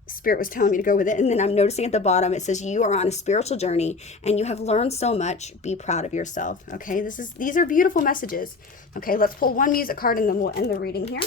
Spirit was telling me to go with it. And then I'm noticing at the bottom, it says, you are on a spiritual journey and you have learned so much. Be proud of yourself. Okay, these are beautiful messages. Okay, let's pull one music card and then we'll end the reading here.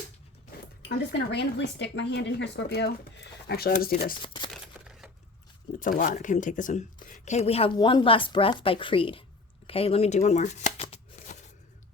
I'm just going to randomly stick my hand in here, Scorpio. Actually, I'll just do this. It's a lot. Okay, I'm going to take this one. Okay, we have One Last Breath by Creed. Okay, let me do one more.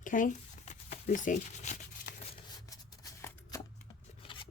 Okay, let me see.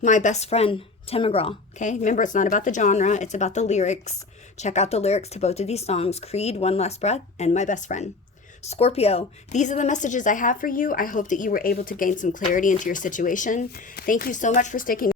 My Best Friend, Tim McGraw. Okay, remember, it's not about the genre, it's about the lyrics. Check out the lyrics to both of these songs, Creed, One Last Breath, and My Best Friend. Scorpio, these are the messages I have for you. I hope that you were able to gain some clarity into your situation. Thank you so much for sticking